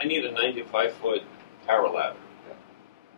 I need a 95-foot tower ladder. Yeah.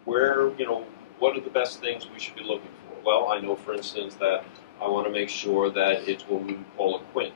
Where, you know, what are the best things we should be looking for? Well, I know, for instance, that I want to make sure that it's what we would call a quint,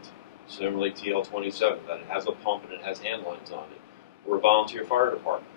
similarly TL27, that it has a pump and it has handlines on it. We're a volunteer fire department.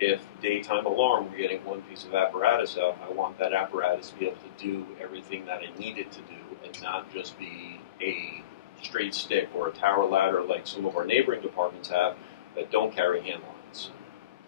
If daytime alarm, we're getting one piece of apparatus out, I want that apparatus to be able to do everything that I need it to do and not just be a straight stick or a tower ladder like some of our neighboring departments have that don't carry handlines.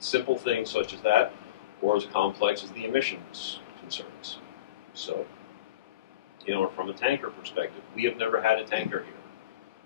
Simple things such as that, or as complex as the emissions concerns. So, you know, from a tanker perspective, we have never had a tanker here.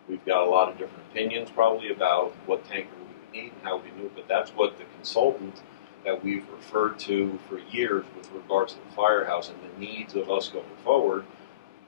We've got a lot of different opinions probably about what tanker we would need and how we do, but that's what the consultant that we've referred to for years with regards to the firehouse and the needs of us going forward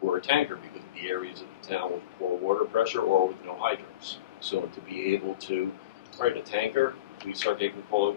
were a tanker because of the areas of the town with poor water pressure or with no hydrants. So to be able to, right, a tanker, if we start getting called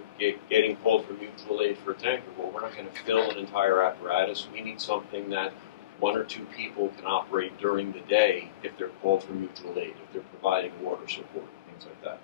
for mutual aid for a tanker, well, we're not going to fill an entire apparatus. We need something that one or two people can operate during the day if they're called for mutual aid, if they're providing water support, things like that.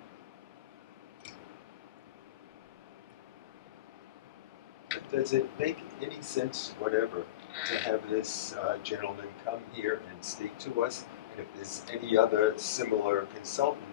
Does it make any sense, whatever, to have this gentleman come here and speak to us? And if there's any other similar consultant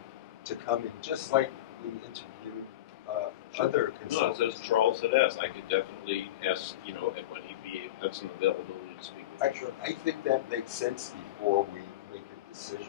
to come in, just like we interviewed other No, consultants? as Charles had asked, I could definitely ask, you know, when he'd have some availability to speak with you. I think that makes sense before we make a decision.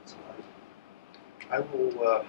That's what I will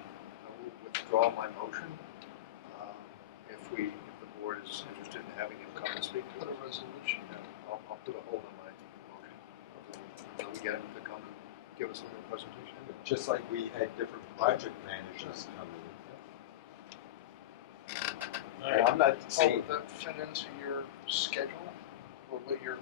withdraw my motion if the board is interested in having him come and speak to Put us. a resolution. I'll put a hold on my motion until we get him to come and give us a little presentation. Just like we had different project managers come in. And I'm not Paul, saying would that fit into your schedule, or what your?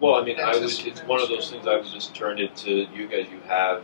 Well, I mean, it's one of those things I would just turn it to you guys. You have,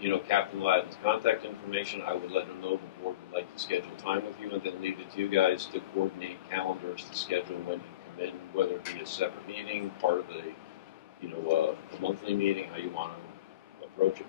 you know, Captain Ladden's contact information. I would let him know the board would like to schedule time with you and then leave it to you guys to coordinate calendars to schedule when you come in, whether it be a separate meeting, part of a, you know, a monthly meeting, how you want to approach it.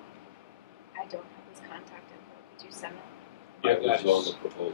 I don't have his contact info. Did you send it? It was on the proposal.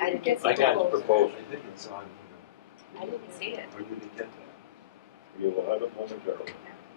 I didn't get I got his proposal. I think it's on, I didn't see it. or you didn't get that. You will have it momentarily.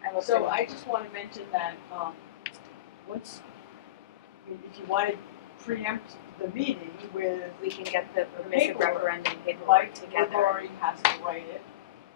I looked So at I just want to mention that once, if you want to preempt the meeting with we can get the permissive paperwork. referendum paperwork Mike together. Lori has to write it,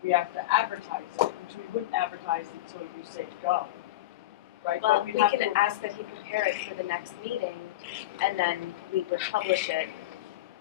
we have to advertise it, which we wouldn't advertise it until you say go, right? Well, But we we'd have can to- ask that he prepare it for the next meeting, and then we would publish it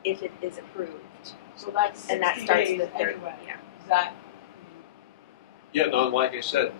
if it is approved. So that's And that 60 starts days the third, anyway. yeah. Is that, Yeah, no, like I said,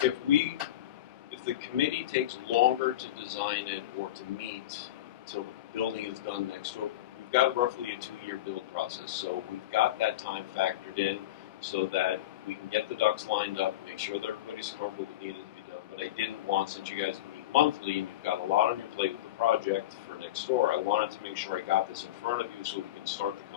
if the committee takes longer to design it or to meet till the building is done next door, we've got roughly a 2-year build process. So we've got that time factored in so that we can get the ducks lined up, make sure that everybody's comfortable with what needed to be done. But I didn't want, since you guys meet monthly and you've got a lot on your plate with the project for next door, I wanted to make sure I got this in front of you so we can start the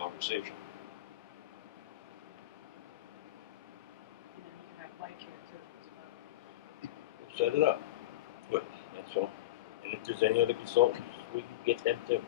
conversation. you know, you can have Mike here too. We'll set it up. But that's all. And if there's any other consultants, we can get them too.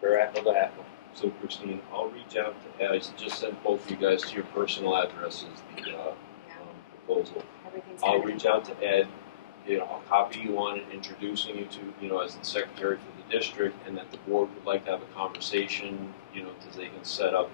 They're apple to apple. So Christine, I'll reach out to Ed. I just sent both of you guys to your personal addresses the proposal. Everything's I'll kind of- reach out to Ed. I'll copy you on it, introducing you to, as the secretary for the district, and that the board would like to have a conversation, because they can set up,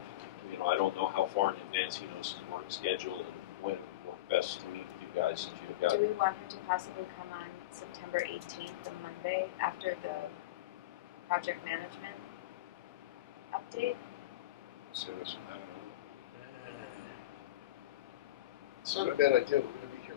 I don't know how far in advance he knows his work schedule and when it would work best to meet with you guys since you've got. Do we want him to possibly come on September 18th, the Monday, after the project management update? So it's, I don't know. It's not a bad idea. We're gonna be here.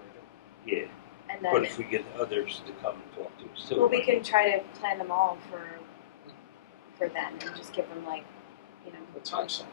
Yeah. And then, But if we get others to come and talk to us too. well, we can try to plan them all for them and just give them What time slot?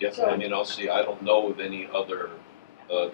Yeah, So- I'll see. I don't know of any other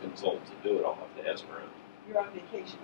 consultant to do it. I'll have to ask around. You're on vacation.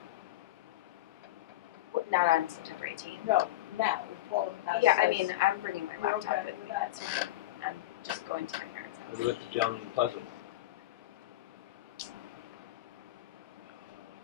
not on September 18th. No, now, if Paul has. Yeah, I says- mean, I'm bringing my You're laptop okay with with me. that? That's okay. I'm just going to my parents' house. What about the gentleman in Pleasant?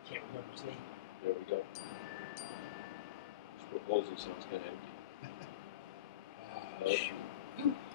Can't remember his name. There we go. This proposal sounds kind of empty.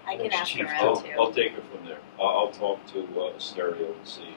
I can Next ask chief. around too. I'll take it from there. I'll talk to Stereo and see.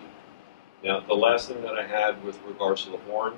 Now, the last thing that I had with regards to the horn,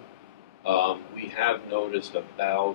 we have noticed about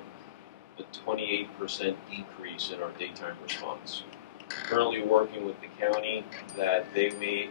a 28% decrease in our daytime response. Currently working with the county that they may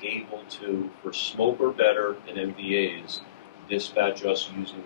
be able to, for smoke or better and MVAs, dispatch us using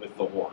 with the horn.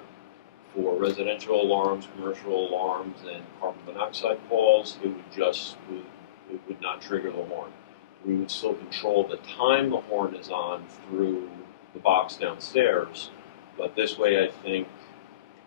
For residential alarms, commercial alarms, and carbon monoxide calls, it would not trigger the horn. We would still control the time the horn is on through the box downstairs, but this way I think,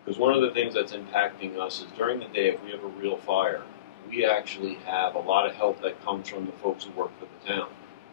because one of the things that's impacting us is during the day, if we have a real fire, we actually have a lot of help that comes from the folks who work for the town.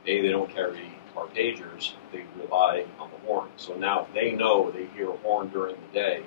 They don't carry our pagers, they rely on the horn. So now if they know they hear a horn during the day,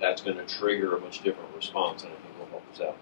that's going to trigger a much different response, and I think will help us out.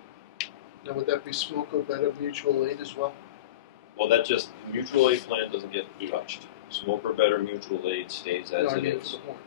Now, would that be smoke or better mutual aid as well? Well, that just, the mutual aid plan doesn't get touched. Smoke or better mutual aid stays as No, I it mean is. for the horn.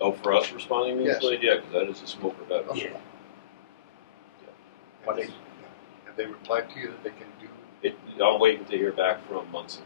Oh, for us responding Yes. mutual aid? Yeah, because that is a smoke or better. Yeah. Have they, have they replied to you that they can do? I'm waiting to hear back from Munson.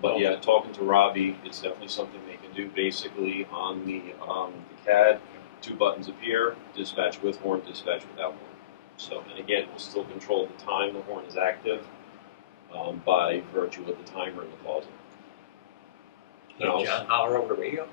But yeah, talking to Robbie, it's definitely something they can do. Basically, on the CAD, 2 buttons appear: dispatch with horn, dispatch without horn. So, and again, we'll still control the time the horn is active by virtue of the timer in the closet. And Hey, John, holler over the radio.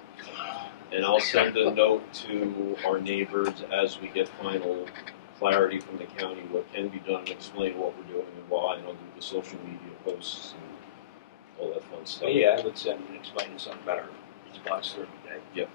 And I'll send a note to our neighbors as we get final clarity from the county what can be done, and explain what we're doing and why, and I'll do the social media posts and all that fun stuff. But yeah, I would send and explain something better. Response during the day. Yep.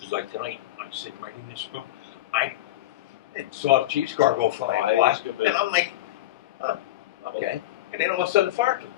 Just like tonight, I'm sitting right in this room. I saw the Chiefs car go flying I by, was gonna- and I'm like, huh, okay. And then all of a sudden, fire came.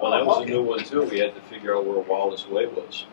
Well, that was okay. a new one too. We had to figure out where Wallace Way was.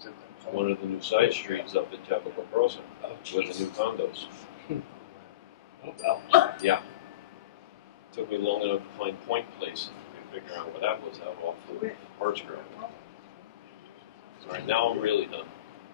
Is it the One of the new side streets up at Tepico Crossing Oh, with the new condos. Oh, well. Took me long enough to find Point Place and figure out what that was out off of Hartsgrove. All right, now I'm really done.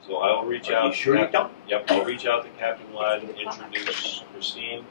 So I'll reach Are out. you sure you're done? Yep, I'll reach out to Captain Ladd and introduce Christine.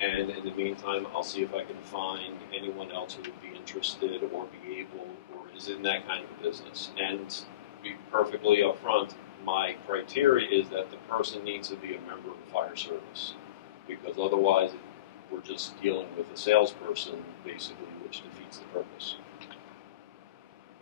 And in the meantime, I'll see if I can find anyone else who would be interested or be able or is in that kind of business. And to be perfectly upfront, my criteria is that the person needs to be a member of the fire service, because otherwise we're just dealing with a salesperson, basically, which defeats the purpose.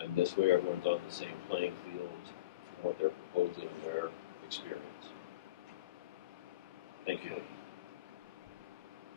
And this way everyone's on the same playing field from what they're proposing in their experience. Thank you.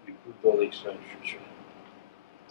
We approved all the expenditures.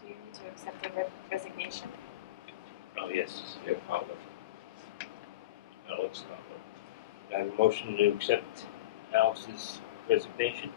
Do you need to accept the resignation? Oh, yes. Yeah, Cutler. Alex Cutler. I have a motion to accept Alex's resignation.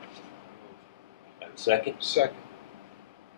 I have a second. Second.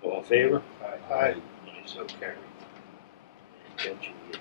All in favor? Aye. Aye, so carried. Attention, yeah.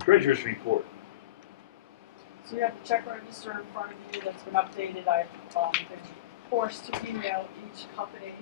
Treasurer's report. So you have the check register in front of you that's been updated. I've been forced to email each company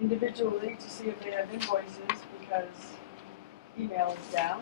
individually to see if they have invoices because email is down.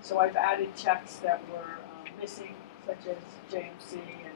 So I've added checks that were missing, such as JMC and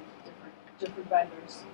different vendors.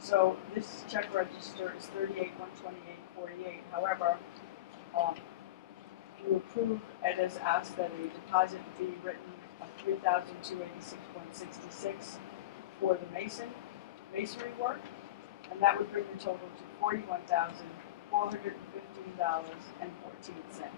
So this check register is $38,128.48. However, you approve and as asked that a deposit be written of $3,286.66 for the masonry work, and that would bring the total to $41,415.14.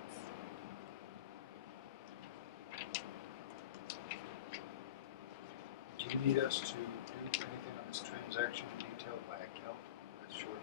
Do you need us to do anything on this transaction detailed by account? That's short.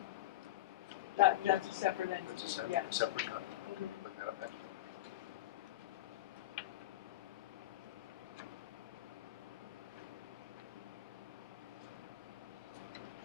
That's a separate entity. That's a separate, Yeah. separate cut. Mhm. Look that up next.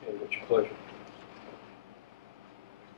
Okay, what's your pleasure?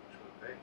Motion to pay.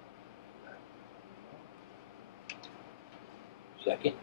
Second.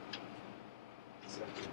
Second.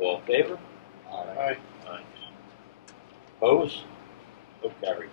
All in favor? Aye. Aye. Opposed? So carried.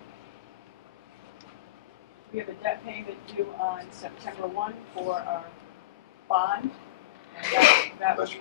We have a debt payment due on September 1 for our bond, and that would be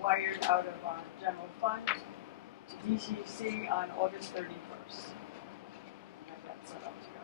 wired out of our general fund to DTC on August 31st. We have that set up to go.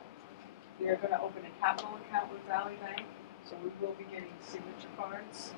We are going to open a capital account with Valley Bank, so we will be getting signature cards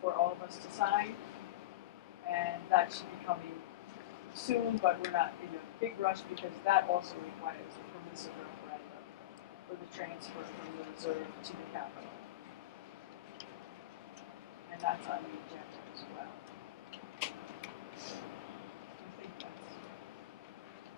for all of us to sign, and that should be coming soon, but we're not in a big rush because that also requires a permissive referendum for the transfer from the reserve to the capital. And that's on the agenda as well. I think that's,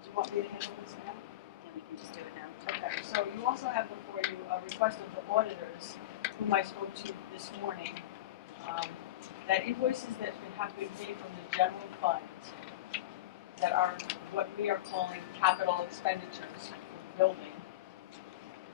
do you want me to handle this now? Yeah, we can just do it now. Okay, so you also have before you a request of the auditors, whom I spoke to this morning, that invoices that have been paid from the general fund that are what we are calling capital expenditures for the building,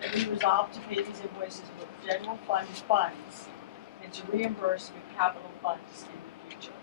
that we resolve to pay these invoices with general fund funds and to reimburse with capital funds in the future.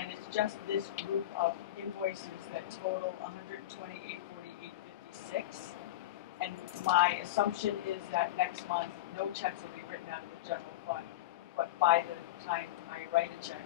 And it's just this group of invoices that total $128.48.56. And my assumption is that next month, no checks will be written out of the general fund. But by the time I write a check,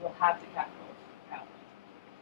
we'll have the capital account.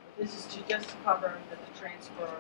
But this is to just cover that the transfer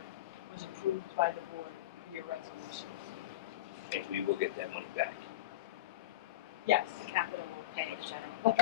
was approved by the board via resolution. And we will get that money back. Yes. The capital will pay the general.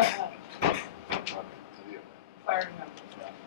If I remember.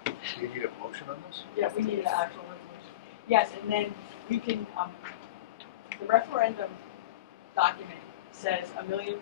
Do you need a motion on this? Yeah, we need an actual resolution. Yes, and then we can, the referendum document says $1.5 million.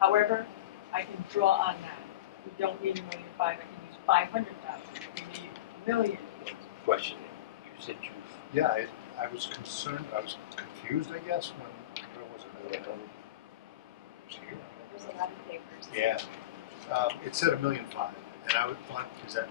However, I can draw on that. We don't need $1.5 million. I can use 500,000. We need $1 million. Question, you said you, Yeah, I was concerned, I was confused, I guess, when, where was it? It was here. There's a lot of papers. Yeah. It said $1.5 million, and I would thought, is that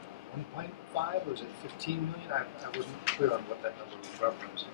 1.5 or is it 15 million? I wasn't clear on what that number was referenced.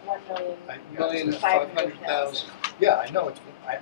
1,500,000. Yeah, I know, I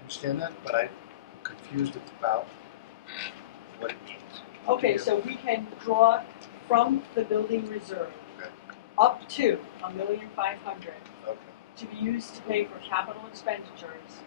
understand that, but I'm confused about what it means. Okay, so we can draw from the building reserve Okay. up to $1.5 million Okay. to be used to pay for capital expenditures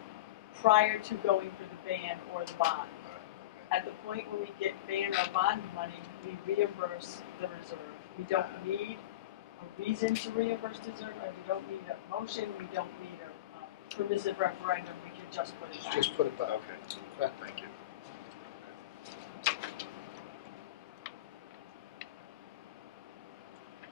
prior to going for the ban or the bond. All right. At the point when we get ban or bond money, we reimburse the reserve. We don't need a reason to reimburse the reserve, and we don't need a motion, we don't need a permissive referendum, we can just put it back. Just put it back. Okay. Thank you.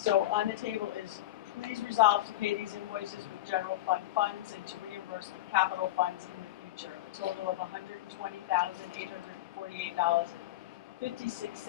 So on the table is, please resolve to pay these invoices with general fund funds and to reimburse the capital funds in the future. A total of $120,848.56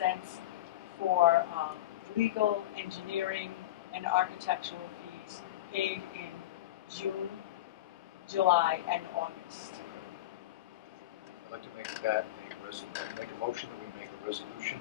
for legal, engineering, and architectural fees paid in June, July, and August. I'd like to make that make a motion that we make a resolution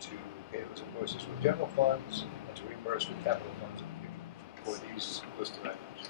to pay those invoices with general funds and to reimburse with capital funds in the future for these listed items.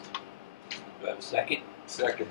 Do I have a second? Second.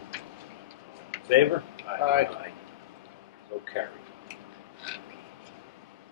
Favor? Aye. So carried.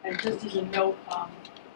And just as a note,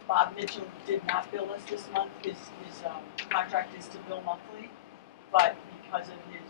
Bob Mitchell did not bill us this month. His contract is to bill monthly, but because of his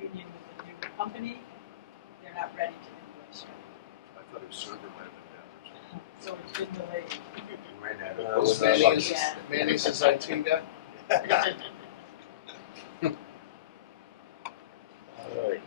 union with the new company, they're not ready to invoice him. I thought his server might have been down. So it's been delayed. Ran out Uh, of was those. that Manny's his IT guy. All right.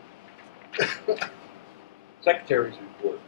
Secretary's report.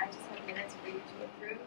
I just have minutes for you to approve.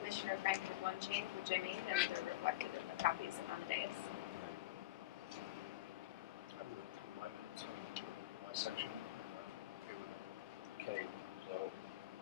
Commissioner Frank had one change, which I made, and they're reflected in the copies on the dais. I would have put my minutes on my section. Okay with that. Okay, so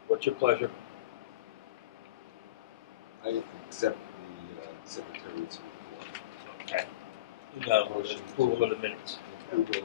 what's your pleasure? I accept the secretary's report. Okay. Motion approval of the minutes Approval of the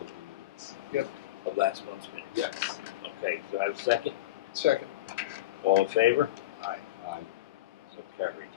minutes. of last month's minutes. Yes. Okay, do I have a second? Second. All in favor? Aye. Aye. So carried.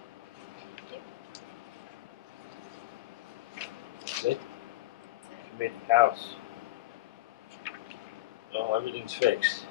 That's it? Committee house. Oh, everything's fixed.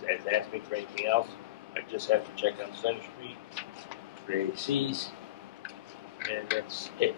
Nobody has asked me for anything else. I just have to check on Center Street, for ACs, and that's it.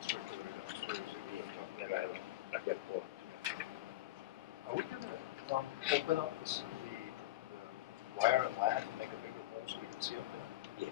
Circulated upstairs. And I got four. Are we gonna open up the wire and lat and make a bigger hole so we can see up there?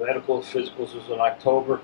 Yeah. Medical physicals is in October.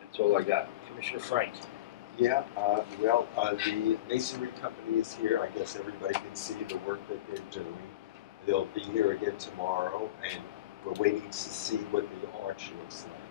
That's all I got. Commissioner Frank. Yeah, the masonry company is here. I guess everybody can see the work that they're doing. They'll be here again tomorrow, and we're waiting to see what the arch looks like.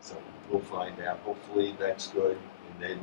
So we'll find out. Hopefully that's good. And then,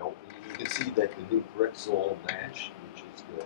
you can see that the new bricks all match, which is good.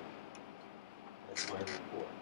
That's my report.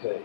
Okay.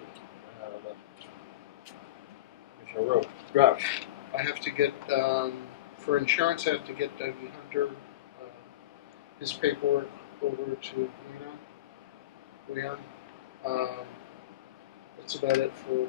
Commissioner Roush. I have to get, for insurance, I have to get Dougie Hunter, his paperwork over to Leon. That's about it for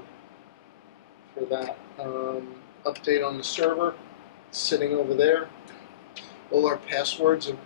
that. Update on the server, sitting over there. All our passwords are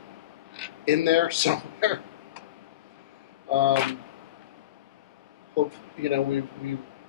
in there somewhere.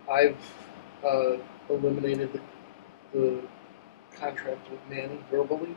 I've eliminated the contract with Manny verbally.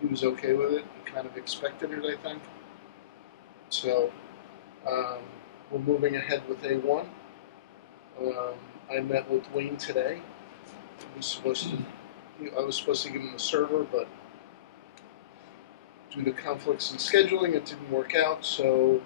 He was okay with it. He kind of expected it, I think. So we're moving ahead with A1. I met with Wayne today. I was supposed to give him the server, but due to conflicts in scheduling, it didn't work out. So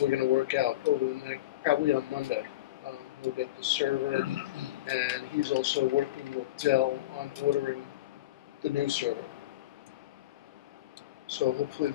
we're going to work out over the next, probably on Monday. We'll get the server, and he's also working with Dell on ordering the new server. So hopefully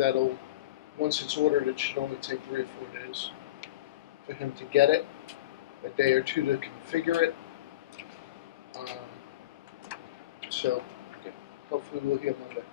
once it's ordered, it should only take 3 or 4 days for him to get it, a day or 2 to configure it. So hopefully we'll hear Monday.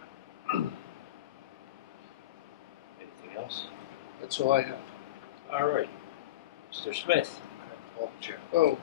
Anything else? That's all I have. All right. Mr. Smith. Off the chair. Oh,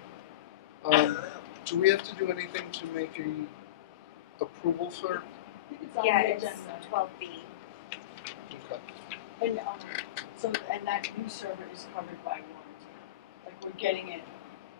do we have to do anything to make a approval for? I think it's on Yeah, the it's agenda. 12B. Okay. And and that new server is covered by warranty. Like we're getting it.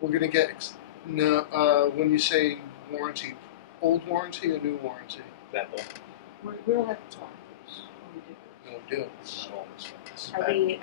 We're gonna get when you say warranty, old warranty or new warranty? That one. We don't have to talk when we do it. No, do. It's not all this stuff. Are we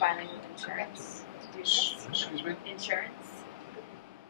filing with insurance to do this? Excuse me. Insurance?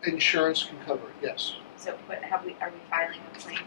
Insurance can cover it. Yes. So, but are we filing a claim?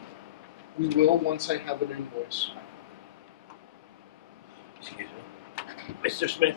We will once I have an invoice. Excuse me. Mr. Smith?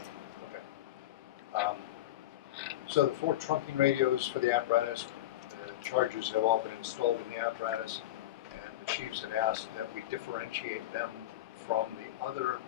So the 4 trunking radios for the apparatus, the chargers have all been installed in the apparatus, and the chiefs had asked that we differentiate them from the other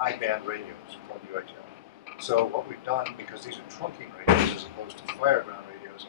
I-band radios from UHF. So what we've done, because these are trunking radios as opposed to fireground radios,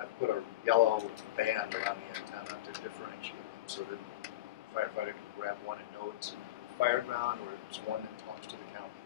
I've put a yellow band around the antenna to differentiate them so that the firefighter can grab one and know it's fireground or it's one that talks to the county.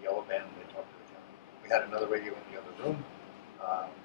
The yellow band, they talk to the county. We had another radio in the other room.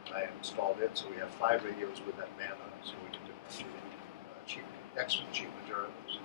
I installed it, so we have 5 radios with that band on it, so we can differentiate it. Excellent chief Maduro is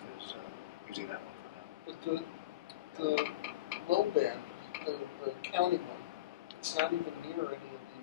using that one for now. But the low band, the county one, it's not even near any of the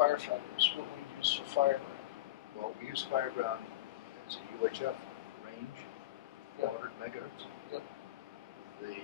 firefighters, what we use for fire. Well, we use fireground as a UHF range, 400 megahertz. Yep. The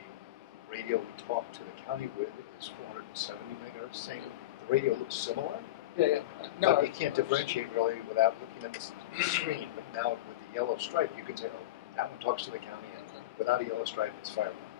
radio we talk to the county with is 470 megahertz. Same. The radio looks similar. Yeah. No, but you can't differentiate really without looking at the screen. But now with the yellow stripe, you can say, oh, that one talks to the county, and without a yellow stripe, it's fireground.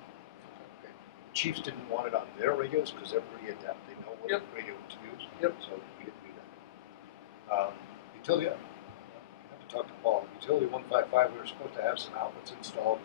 Okay. Chiefs didn't want it on their radios because they're pretty adept. They know what radio to use. Yep. So we didn't do that. Utility, you have to talk to Paul. Utility 155, we were supposed to have some outlets installed.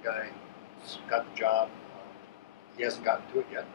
The guy got the job. He hasn't gotten to it yet.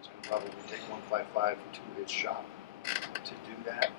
It's going to probably take 155 to his shop to do that.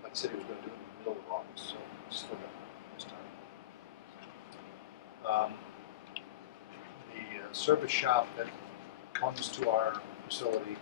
Like I said, he was going to do it in the middle of August, so still got this time. The service shop that comes to our facility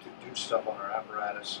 to do stuff on our apparatus,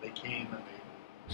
they came and they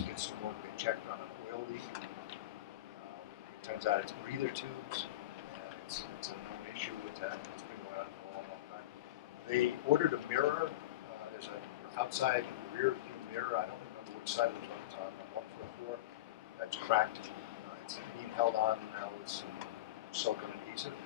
did some work. They checked on an oil leak. It turns out it's breather tubes. It's a known issue with that. It's been going on for a long, long time. They ordered a mirror. There's an outside rear view mirror. I don't remember which side of the truck it's on. 144. That's cracked. It's being held on now with some silicone adhesive.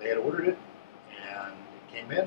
They had ordered it, and it came in,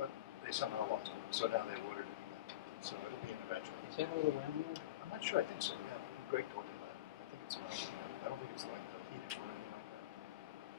but they somehow lost it. So now they've ordered it again. So it'll be in eventually. Is that all around here? I'm not sure. I think so. Yeah, Greg told me that. I think it's around. I don't think it's like the heated or anything like that.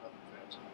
Nothing fancy.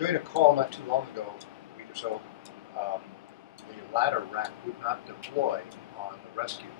During a call not too long ago, a week or so, the ladder rack would not deploy on the rescue.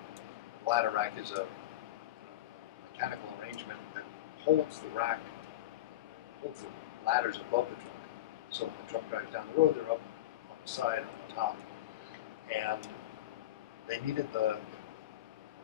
The ladder rack is a mechanical arrangement that holds the rack, holds the ladders above the truck. So when the truck drives down the road, they're up on the side, on the top. And they needed the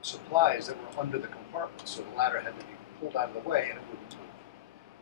supplies that were under the compartment, so the ladder had to be pulled out of the way and it wouldn't move.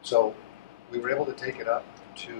So we were able to take it up to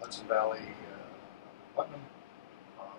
Hudson Valley, Putnam,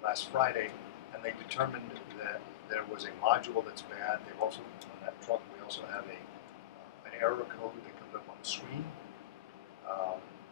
last Friday, and they determined that there was a module that's bad. They've also, on that truck, we also have an error code that comes up on the screen.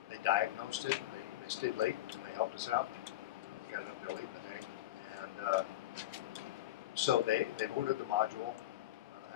They diagnosed it. They stayed late and they helped us out. We got it up there late in the day. And so they've ordered the module.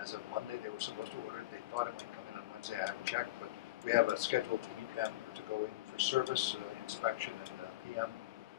As of Monday, they were supposed to order it. They thought it might come in on Wednesday. I haven't checked, but we have a schedule to meet them to go in for service, inspection, and PM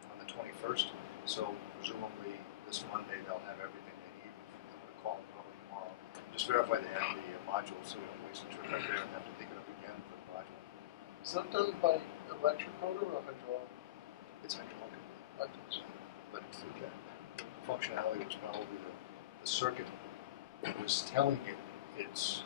on the 21st. So presumably this Monday they'll have everything they need. I'm going to call them probably tomorrow. Just verify they have the module so we don't waste a trip up there and have to pick it up again for the module. Is that done by electric motor or hydraulic? It's hydraulic, but the functionality was probably the circuit was telling it it's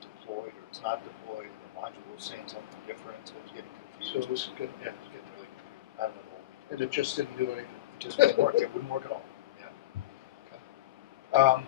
deployed or it's not deployed, and the module was saying something different, so it was getting confused. So it was good. Yeah, it was getting really confused. I don't know. And it just didn't do anything. It just wouldn't work. It wouldn't work at all. Yeah. Okay.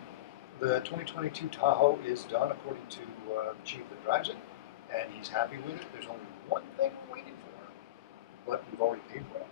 The 2022 Tahoe is done according to the chief that drives it, and he's happy with it. There's only one thing we're waiting for, but we've already paid for it.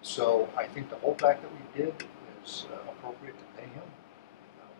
So I think the holdback that we did is appropriate to pay him.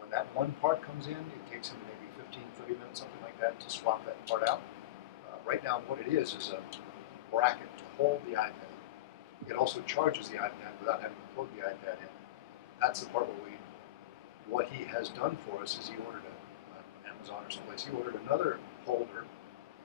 When that one part comes in, it takes him maybe 15, 30 minutes, something like that, to swap that part out. Right now, what it is a bracket to hold the iPad. It also charges the iPad without having to plug the iPad in. That's the part where what he has done for us is he ordered an Amazon or someplace. He ordered another holder,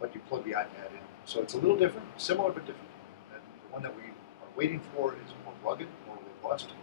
but you plug the iPad in. So it's a little different, similar but different. And the one that we are waiting for is more rugged, more robust,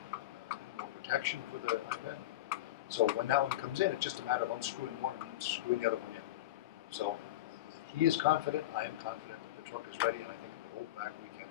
more protected. protection for the iPad. So when that one comes in, it's just a matter of unscrewing one and screwing the other one in. So he is confident, I am confident that the truck is ready, and I think if we hold back, we can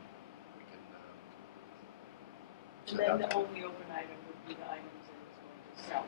And then the only open item would be the items that it's going to sell.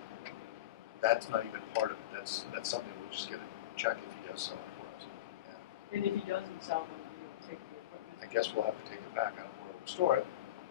That's not even part of it. That's something we'll just get a check if he does sell it for us. Yeah. And if he doesn't sell them, you'll take the equipment. I guess we'll have to take it back. I don't know where we'll store it,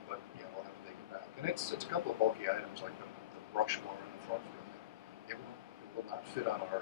but yeah, we'll have to take it back. And it's a couple of bulky items like the brush mower in the front wheel. It will not fit on our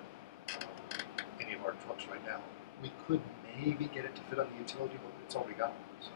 any of our trucks right now. We could maybe get it to fit on the utility, but it's already got one. So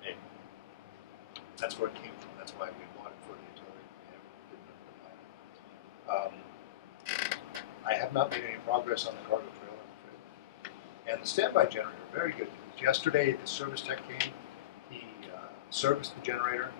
Yeah. that's where it came from. That's why we bought it for the utility. We didn't buy it. I have not made any progress on the cargo trailer, I'm afraid. And the standby generator, very good news. Yesterday, the service tech came. He serviced the generator.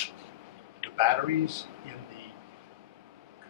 The batteries in the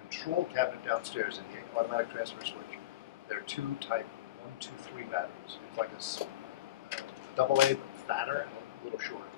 control cabinet downstairs in the automatic transfer switch, they're two type 1, 2, 3 batteries. It's like a double A, but fatter and a little shorter.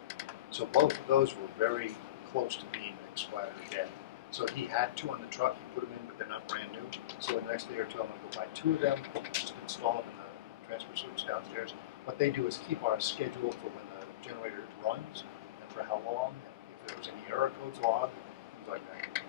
So both of those were very close to being expired or dead. So he had 2 on the truck. He put them in, but they're not brand new. So in the next day or two, I'm going to go buy 2 of them, just install them in the transfer switch downstairs. What they do is keep our schedule for when the generator runs and for how long, and if there was any error codes logged, things like that,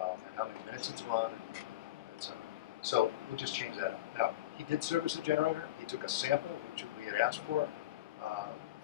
and how many minutes it's run, and so on. So we'll just change that up. Now, he did service the generator. He took a sample, which we had asked for,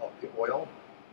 of the oil,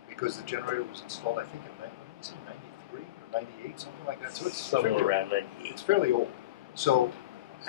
because the generator was installed, I think, in 93 or 98, something like that. So it's Somewhere fairly, around that. it's fairly old. So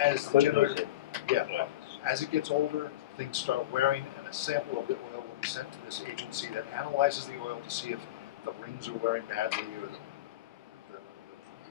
as the Clinton was generator, it. yeah, as it gets older, things start wearing, and a sample of the oil will be sent to this agency that analyzes the oil to see if the rings are wearing badly or the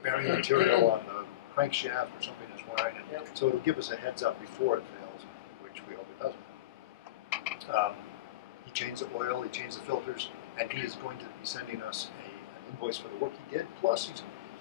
bearing material on the crankshaft or something is wearing. And so it'll give us a heads up before it fails, which we hope it doesn't. He changed the oil, he changed the filters, and he is going to be sending us an invoice for the work he did. Plus,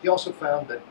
he also found that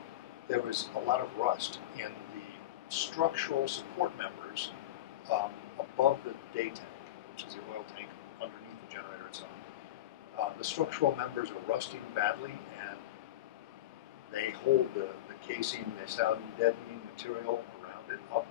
there was a lot of rust in the structural support members above the day tank, which is the oil tank underneath the generator itself. The structural members are rusting badly, and they hold the casing, the sound deadening material around it up.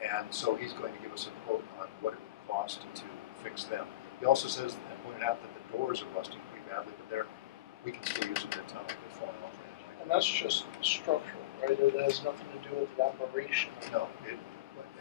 And so he's going to give us a quote on what it would cost to fix them. He also says and pointed out that the doors are rusting pretty badly, but we can still use them. It's not like they're falling off or anything like that. And that's just structural, right? It has nothing to do with the operation. No,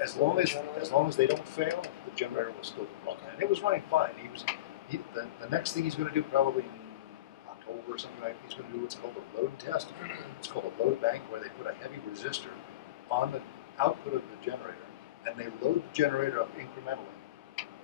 as long as they don't fail, the generator will still run. And it was running fine. The next thing he's going to do probably in October or something like that, he's going to do what's called a load test. It's called a load bank, where they put a heavy resistor on the output of the generator, and they load the generator up incrementally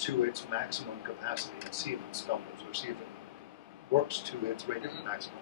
to its maximum capacity and see if it stumbles or see if it works to its rated maximum.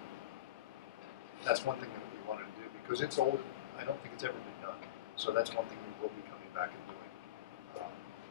That's one thing that we wanted to do because it's old. I don't think it's ever been done. So that's one thing we will be coming back and doing.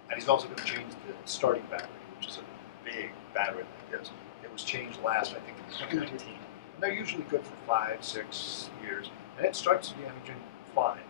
And he's also going to change the starting battery, which is a big battery like this. It was changed last, I think, in 2019. And they're usually good for 5, 6 years. And it starts the engine fine.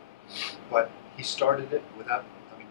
But he started it without, he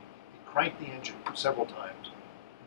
cranked the engine several times,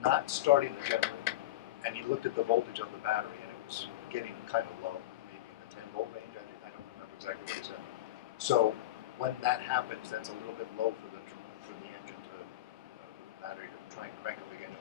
not starting the generator. And he looked at the voltage on the battery, and it was getting kind of low, maybe in the 10-volt range. I don't remember exactly what he said. So when that happens, that's a little bit low for the engine the battery to try and crank up again.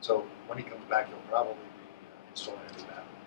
So when he comes back, he'll probably be installing a new battery.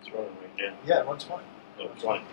It's running right now. Yeah, it runs fine. No, it's fine.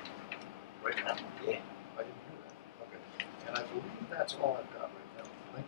Right now? Yeah. I didn't hear that. Okay. And I believe that's all I've got right now. Thank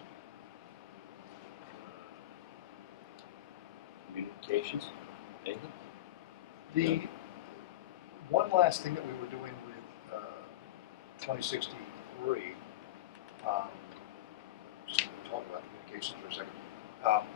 you. Communications? Anything? The one last thing that we were doing with 2063, just going to talk about communications for a second.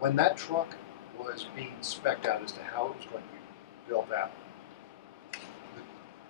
When that truck was being spec'd out as to how it was going to be built out, the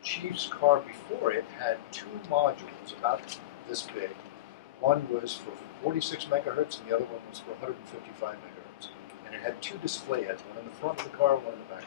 chief's car before it had 2 modules about this big. One was for 46 megahertz and the other one was for 155 megahertz. And it had 2 display heads, one in the front of the car and one in the back.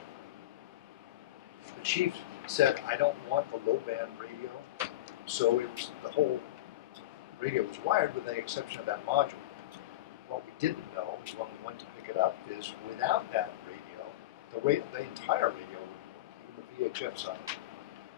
The chief said, I don't want the low band radio, so the whole radio was wired with the exception of that module. What we didn't know is when we went to pick it up is without that radio, the entire radio, even the VHF side.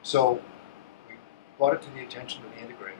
So we brought it to the attention of the integrator,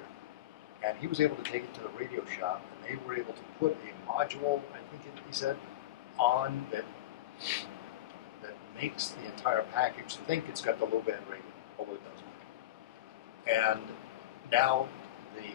and he was able to take it to the radio shop, and they were able to put a module, I think he said, on that makes the entire package think it's got the low band radio, although it doesn't. And now the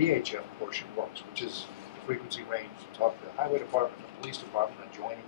VHF portion works, which is the frequency range to talk to the highway department, the police department, adjoining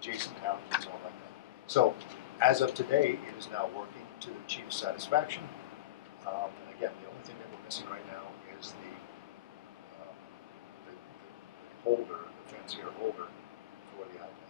adjacent towns, and so on like that. So as of today, it is now working to the chief's satisfaction. And again, the only thing that we're missing right now is the holder, the fancier holder for the iPad.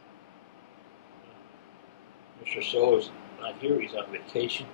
Mr. Solar's not here, he's on vacation.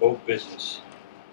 Both business.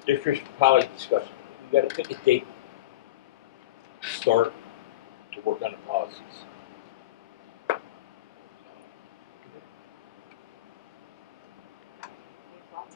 District policy discussion. We gotta pick a date to start to work on the policies.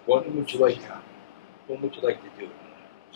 When would you like to do it?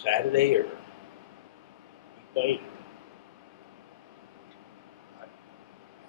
Saturday or weeknight?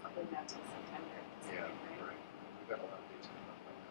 Probably not till September. Yeah, Right? right. We've got a lot of dates coming up right now.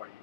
Are you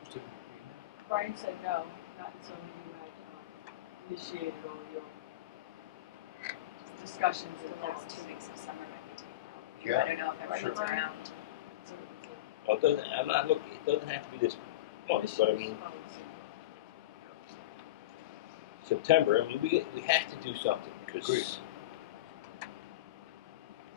interested in doing that? Brian said no, not until you had initiated all your discussions The and last thoughts. 2 weeks of summer might be too long. Yeah, I don't know if everyone's sure. around. Well, it doesn't, I'm not looking, it doesn't have to be this month, but I mean, September, I mean, we have to do something, Agreed. because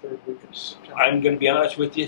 Third week of September. I'm gonna be honest with you,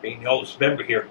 being the oldest member here,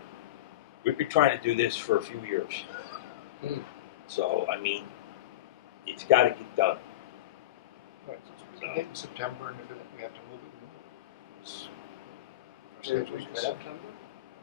we've been trying to do this for a few years. Hmm. So, I mean, it's gotta get done. Right, so it's a date in September, and if we have to move it, we move it. It's- our Third schedule's week of set up. September.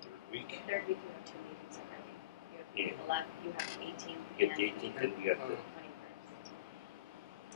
Third week, The third week you have 2 meetings already. You have Yeah. the 11th, you have the 18th, you get the and 18th, and you got the, the 21st.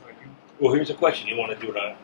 Right, you- well, here's a question, you wanna do it on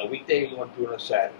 a weekday, or you wanna do it on a Saturday?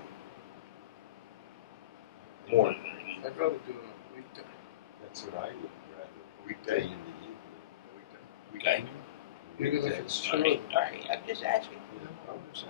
Morning, I mean, I'd rather do it on a weekday. That's what I would rather. Weekday. In the evening. okay? Even if Weekday. it's All too right, all right, I'm just asking. You know, I would say,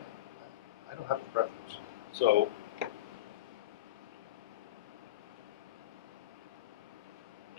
I don't have a preference. So,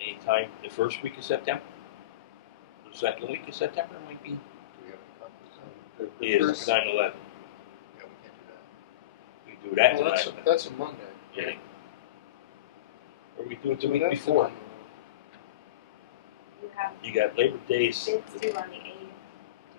anytime the first week of September, the second week of September might be, Do we have any conflicts on it? The is first- 9/11. Yeah, we can't do that. We do that Well, tonight. that's a Monday. Yeah. Or we do it the So week that's before. fine. You have You got Labor Days. bids due on the 8th. Do you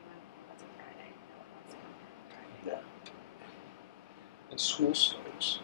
want, that's a Friday. No one wants to come here on Friday. Yeah. And school starts.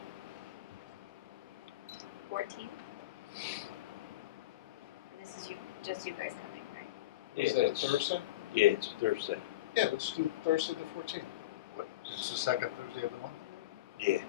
14th? And this is just you guys coming, right? Is that a Thursday? Yeah, it's Thursday. Yeah, let's do Thursday the 14th. What, it's the second Thursday of the month? Yeah.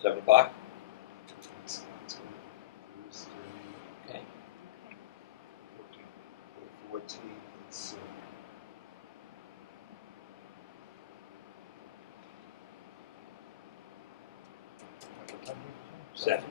7 o'clock. It's Thursday, Okay. 14, it's, What time is it? 7.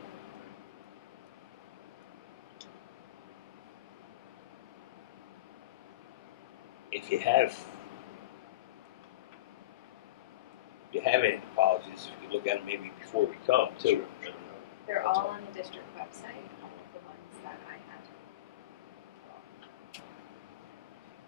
If you have any policies, you can look at them maybe before we come too. They're all on the district website, all of the ones that I had.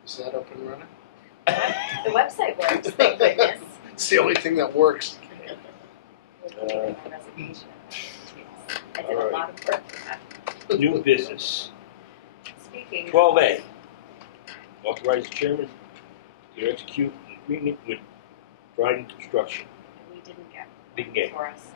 Is that up and running? The website works, thank goodness. It's the only thing that works. With the resignation. I did All a right. lot of work for that. New business. Speaking of 12A. Authorize the chairman to execute an agreement with Dryden Construction. we didn't get Didn't get it. for us, so.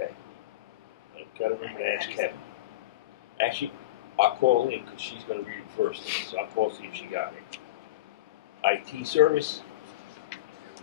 Okay. I've got to remember to ask Kevin. Actually, I'll call in because she's going to read it first. So I'll call see if she got it. IT service.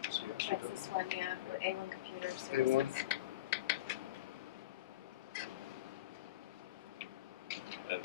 That's this one, yeah, for A1 Computer Services. A1.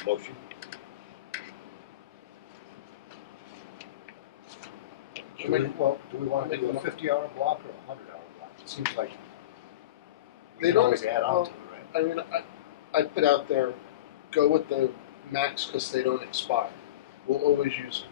Motion. Well, do we want to do a 50-hour block or a 100-hour block? It seems like we They can don't- always add on well, to it, right? I mean, I put out there, go with the max because they don't expire. We'll always use them.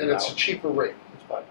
And it's a cheaper rate. It's $5.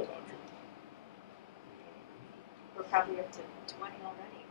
100. We're probably up to 20 already.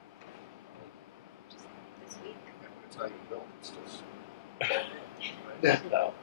Just this week. Yeah, but it's not even built, it's just. Yeah. No,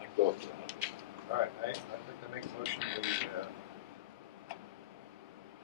I'd go up to 100. All right, I'd like to make a motion we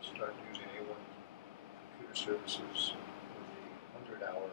start using A1 computer services with the 100-hour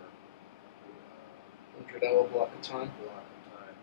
100-hour block of time. block of time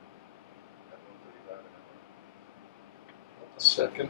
at $135 an hour. Second.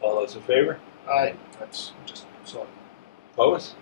All those in favor? Aye. That's just so. Opposed?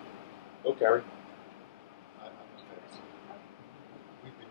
So carried. I'm in favor. We've been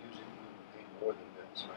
paying more than this, right?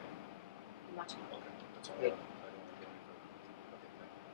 Much more. Okay, that's all. Yep. I don't want to go any further. Okay, thank you.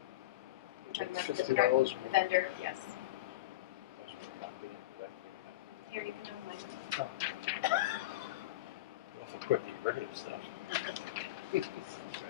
We're talking about the $50 parent more. vendor, yes. Here, you can have mine. Awful quick to get rid of this stuff.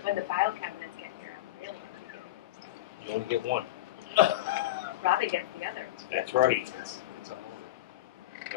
When the file cabinets get here, I'm really going to You only get one. Robbie gets the other. That's right. It's all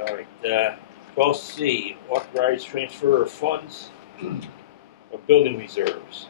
over. All right. 12C, authorized transfer of funds of building reserves.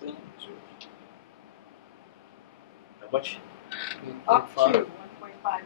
Building reserves. How much? Up to 1.5. 1.5 million.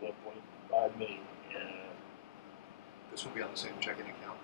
To 1.5 million. This will be on the same checking account.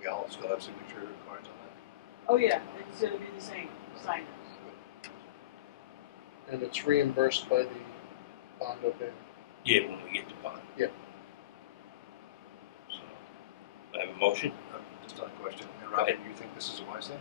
We all still have signature cards on that. Oh yeah, it's gonna be the same signers. And it's reimbursed by the bond payment. Yeah, when we get to bond. Yep. So, I have a motion. Just on a question. And Robin, you think this is a wise thing?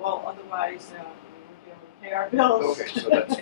Well, otherwise, we won't be able to pay our bills. Okay, so that's.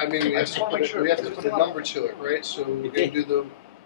I mean, we I have just to wanna put make it, sure. we have to put a number to it, right? So we're gonna do the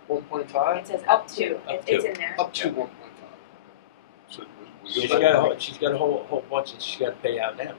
1.5, It says up to. It's in there. up to 1.5. So She's got a whole bunch that she's got to pay out now.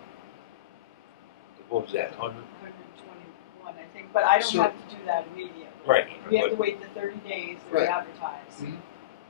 What was that? 100? 121, I think, but I don't So- have to do that immediately. Right. We have to wait the 30 days that we Right. advertise. Mhm.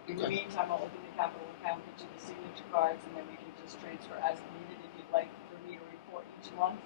In the Okay. meantime, I'll open the capital account, get you the signature cards, and then we can just transfer as needed. If you'd like for me to report each month,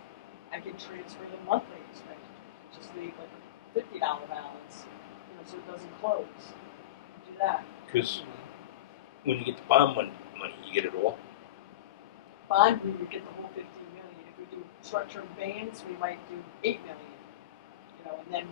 I can transfer the monthly expenditure. Just leave like a $50 balance, so it doesn't close. Do that. Because when you get the bond money, you get it all. Bond, we would get the whole 15 million. If we do structured bands, we might do 8 million. And then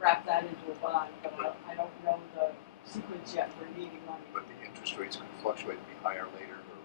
wrap that into a bond. But I don't know the sequence yet for needing money. But the interest rates could fluctuate and be higher later or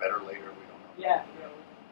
better later, we don't know. Yeah,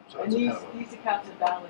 So and it's these kind of a, these accounts at Valley,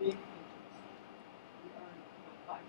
big interest. We earn about 5%.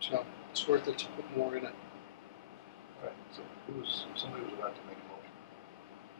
So it's worth it to put more in it. all right, so somebody was about to make a motion.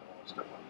I don't want to step on.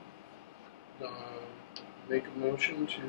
Make a motion to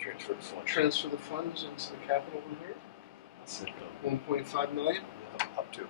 Transfer the funds. transfer the funds into the capital reserve. 1.5 million. Up to.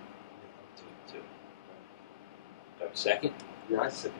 Have a second? Yeah, I said.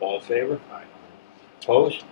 All in favor? Aye. Opposed?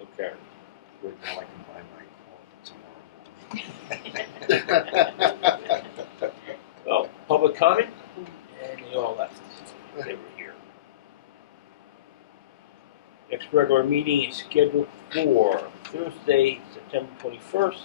Okay. Good, now I can buy my coffee tomorrow. Well, public comment? And they all left. They were here. Next regular meeting is scheduled for Thursday, September 21st,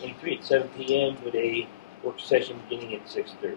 23 at 7 p.m. with a work session beginning at 6:30.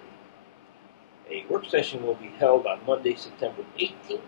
A work session will be held on Monday, September 18th,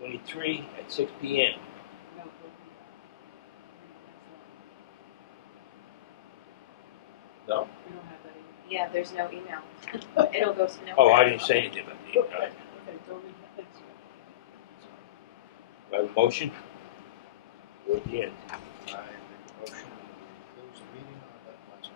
23 at 6 p.m. No, No? we don't have that either. Yeah, there's no email. It'll go to no. Oh, I didn't say anything about the Okay, don't read that. Thanks. Do I have a motion? Or at the end? I make a motion to close the meeting on that last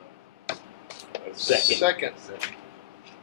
note. A second. Second.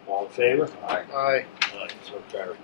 All in favor? Aye. Aye. Aye, so carried.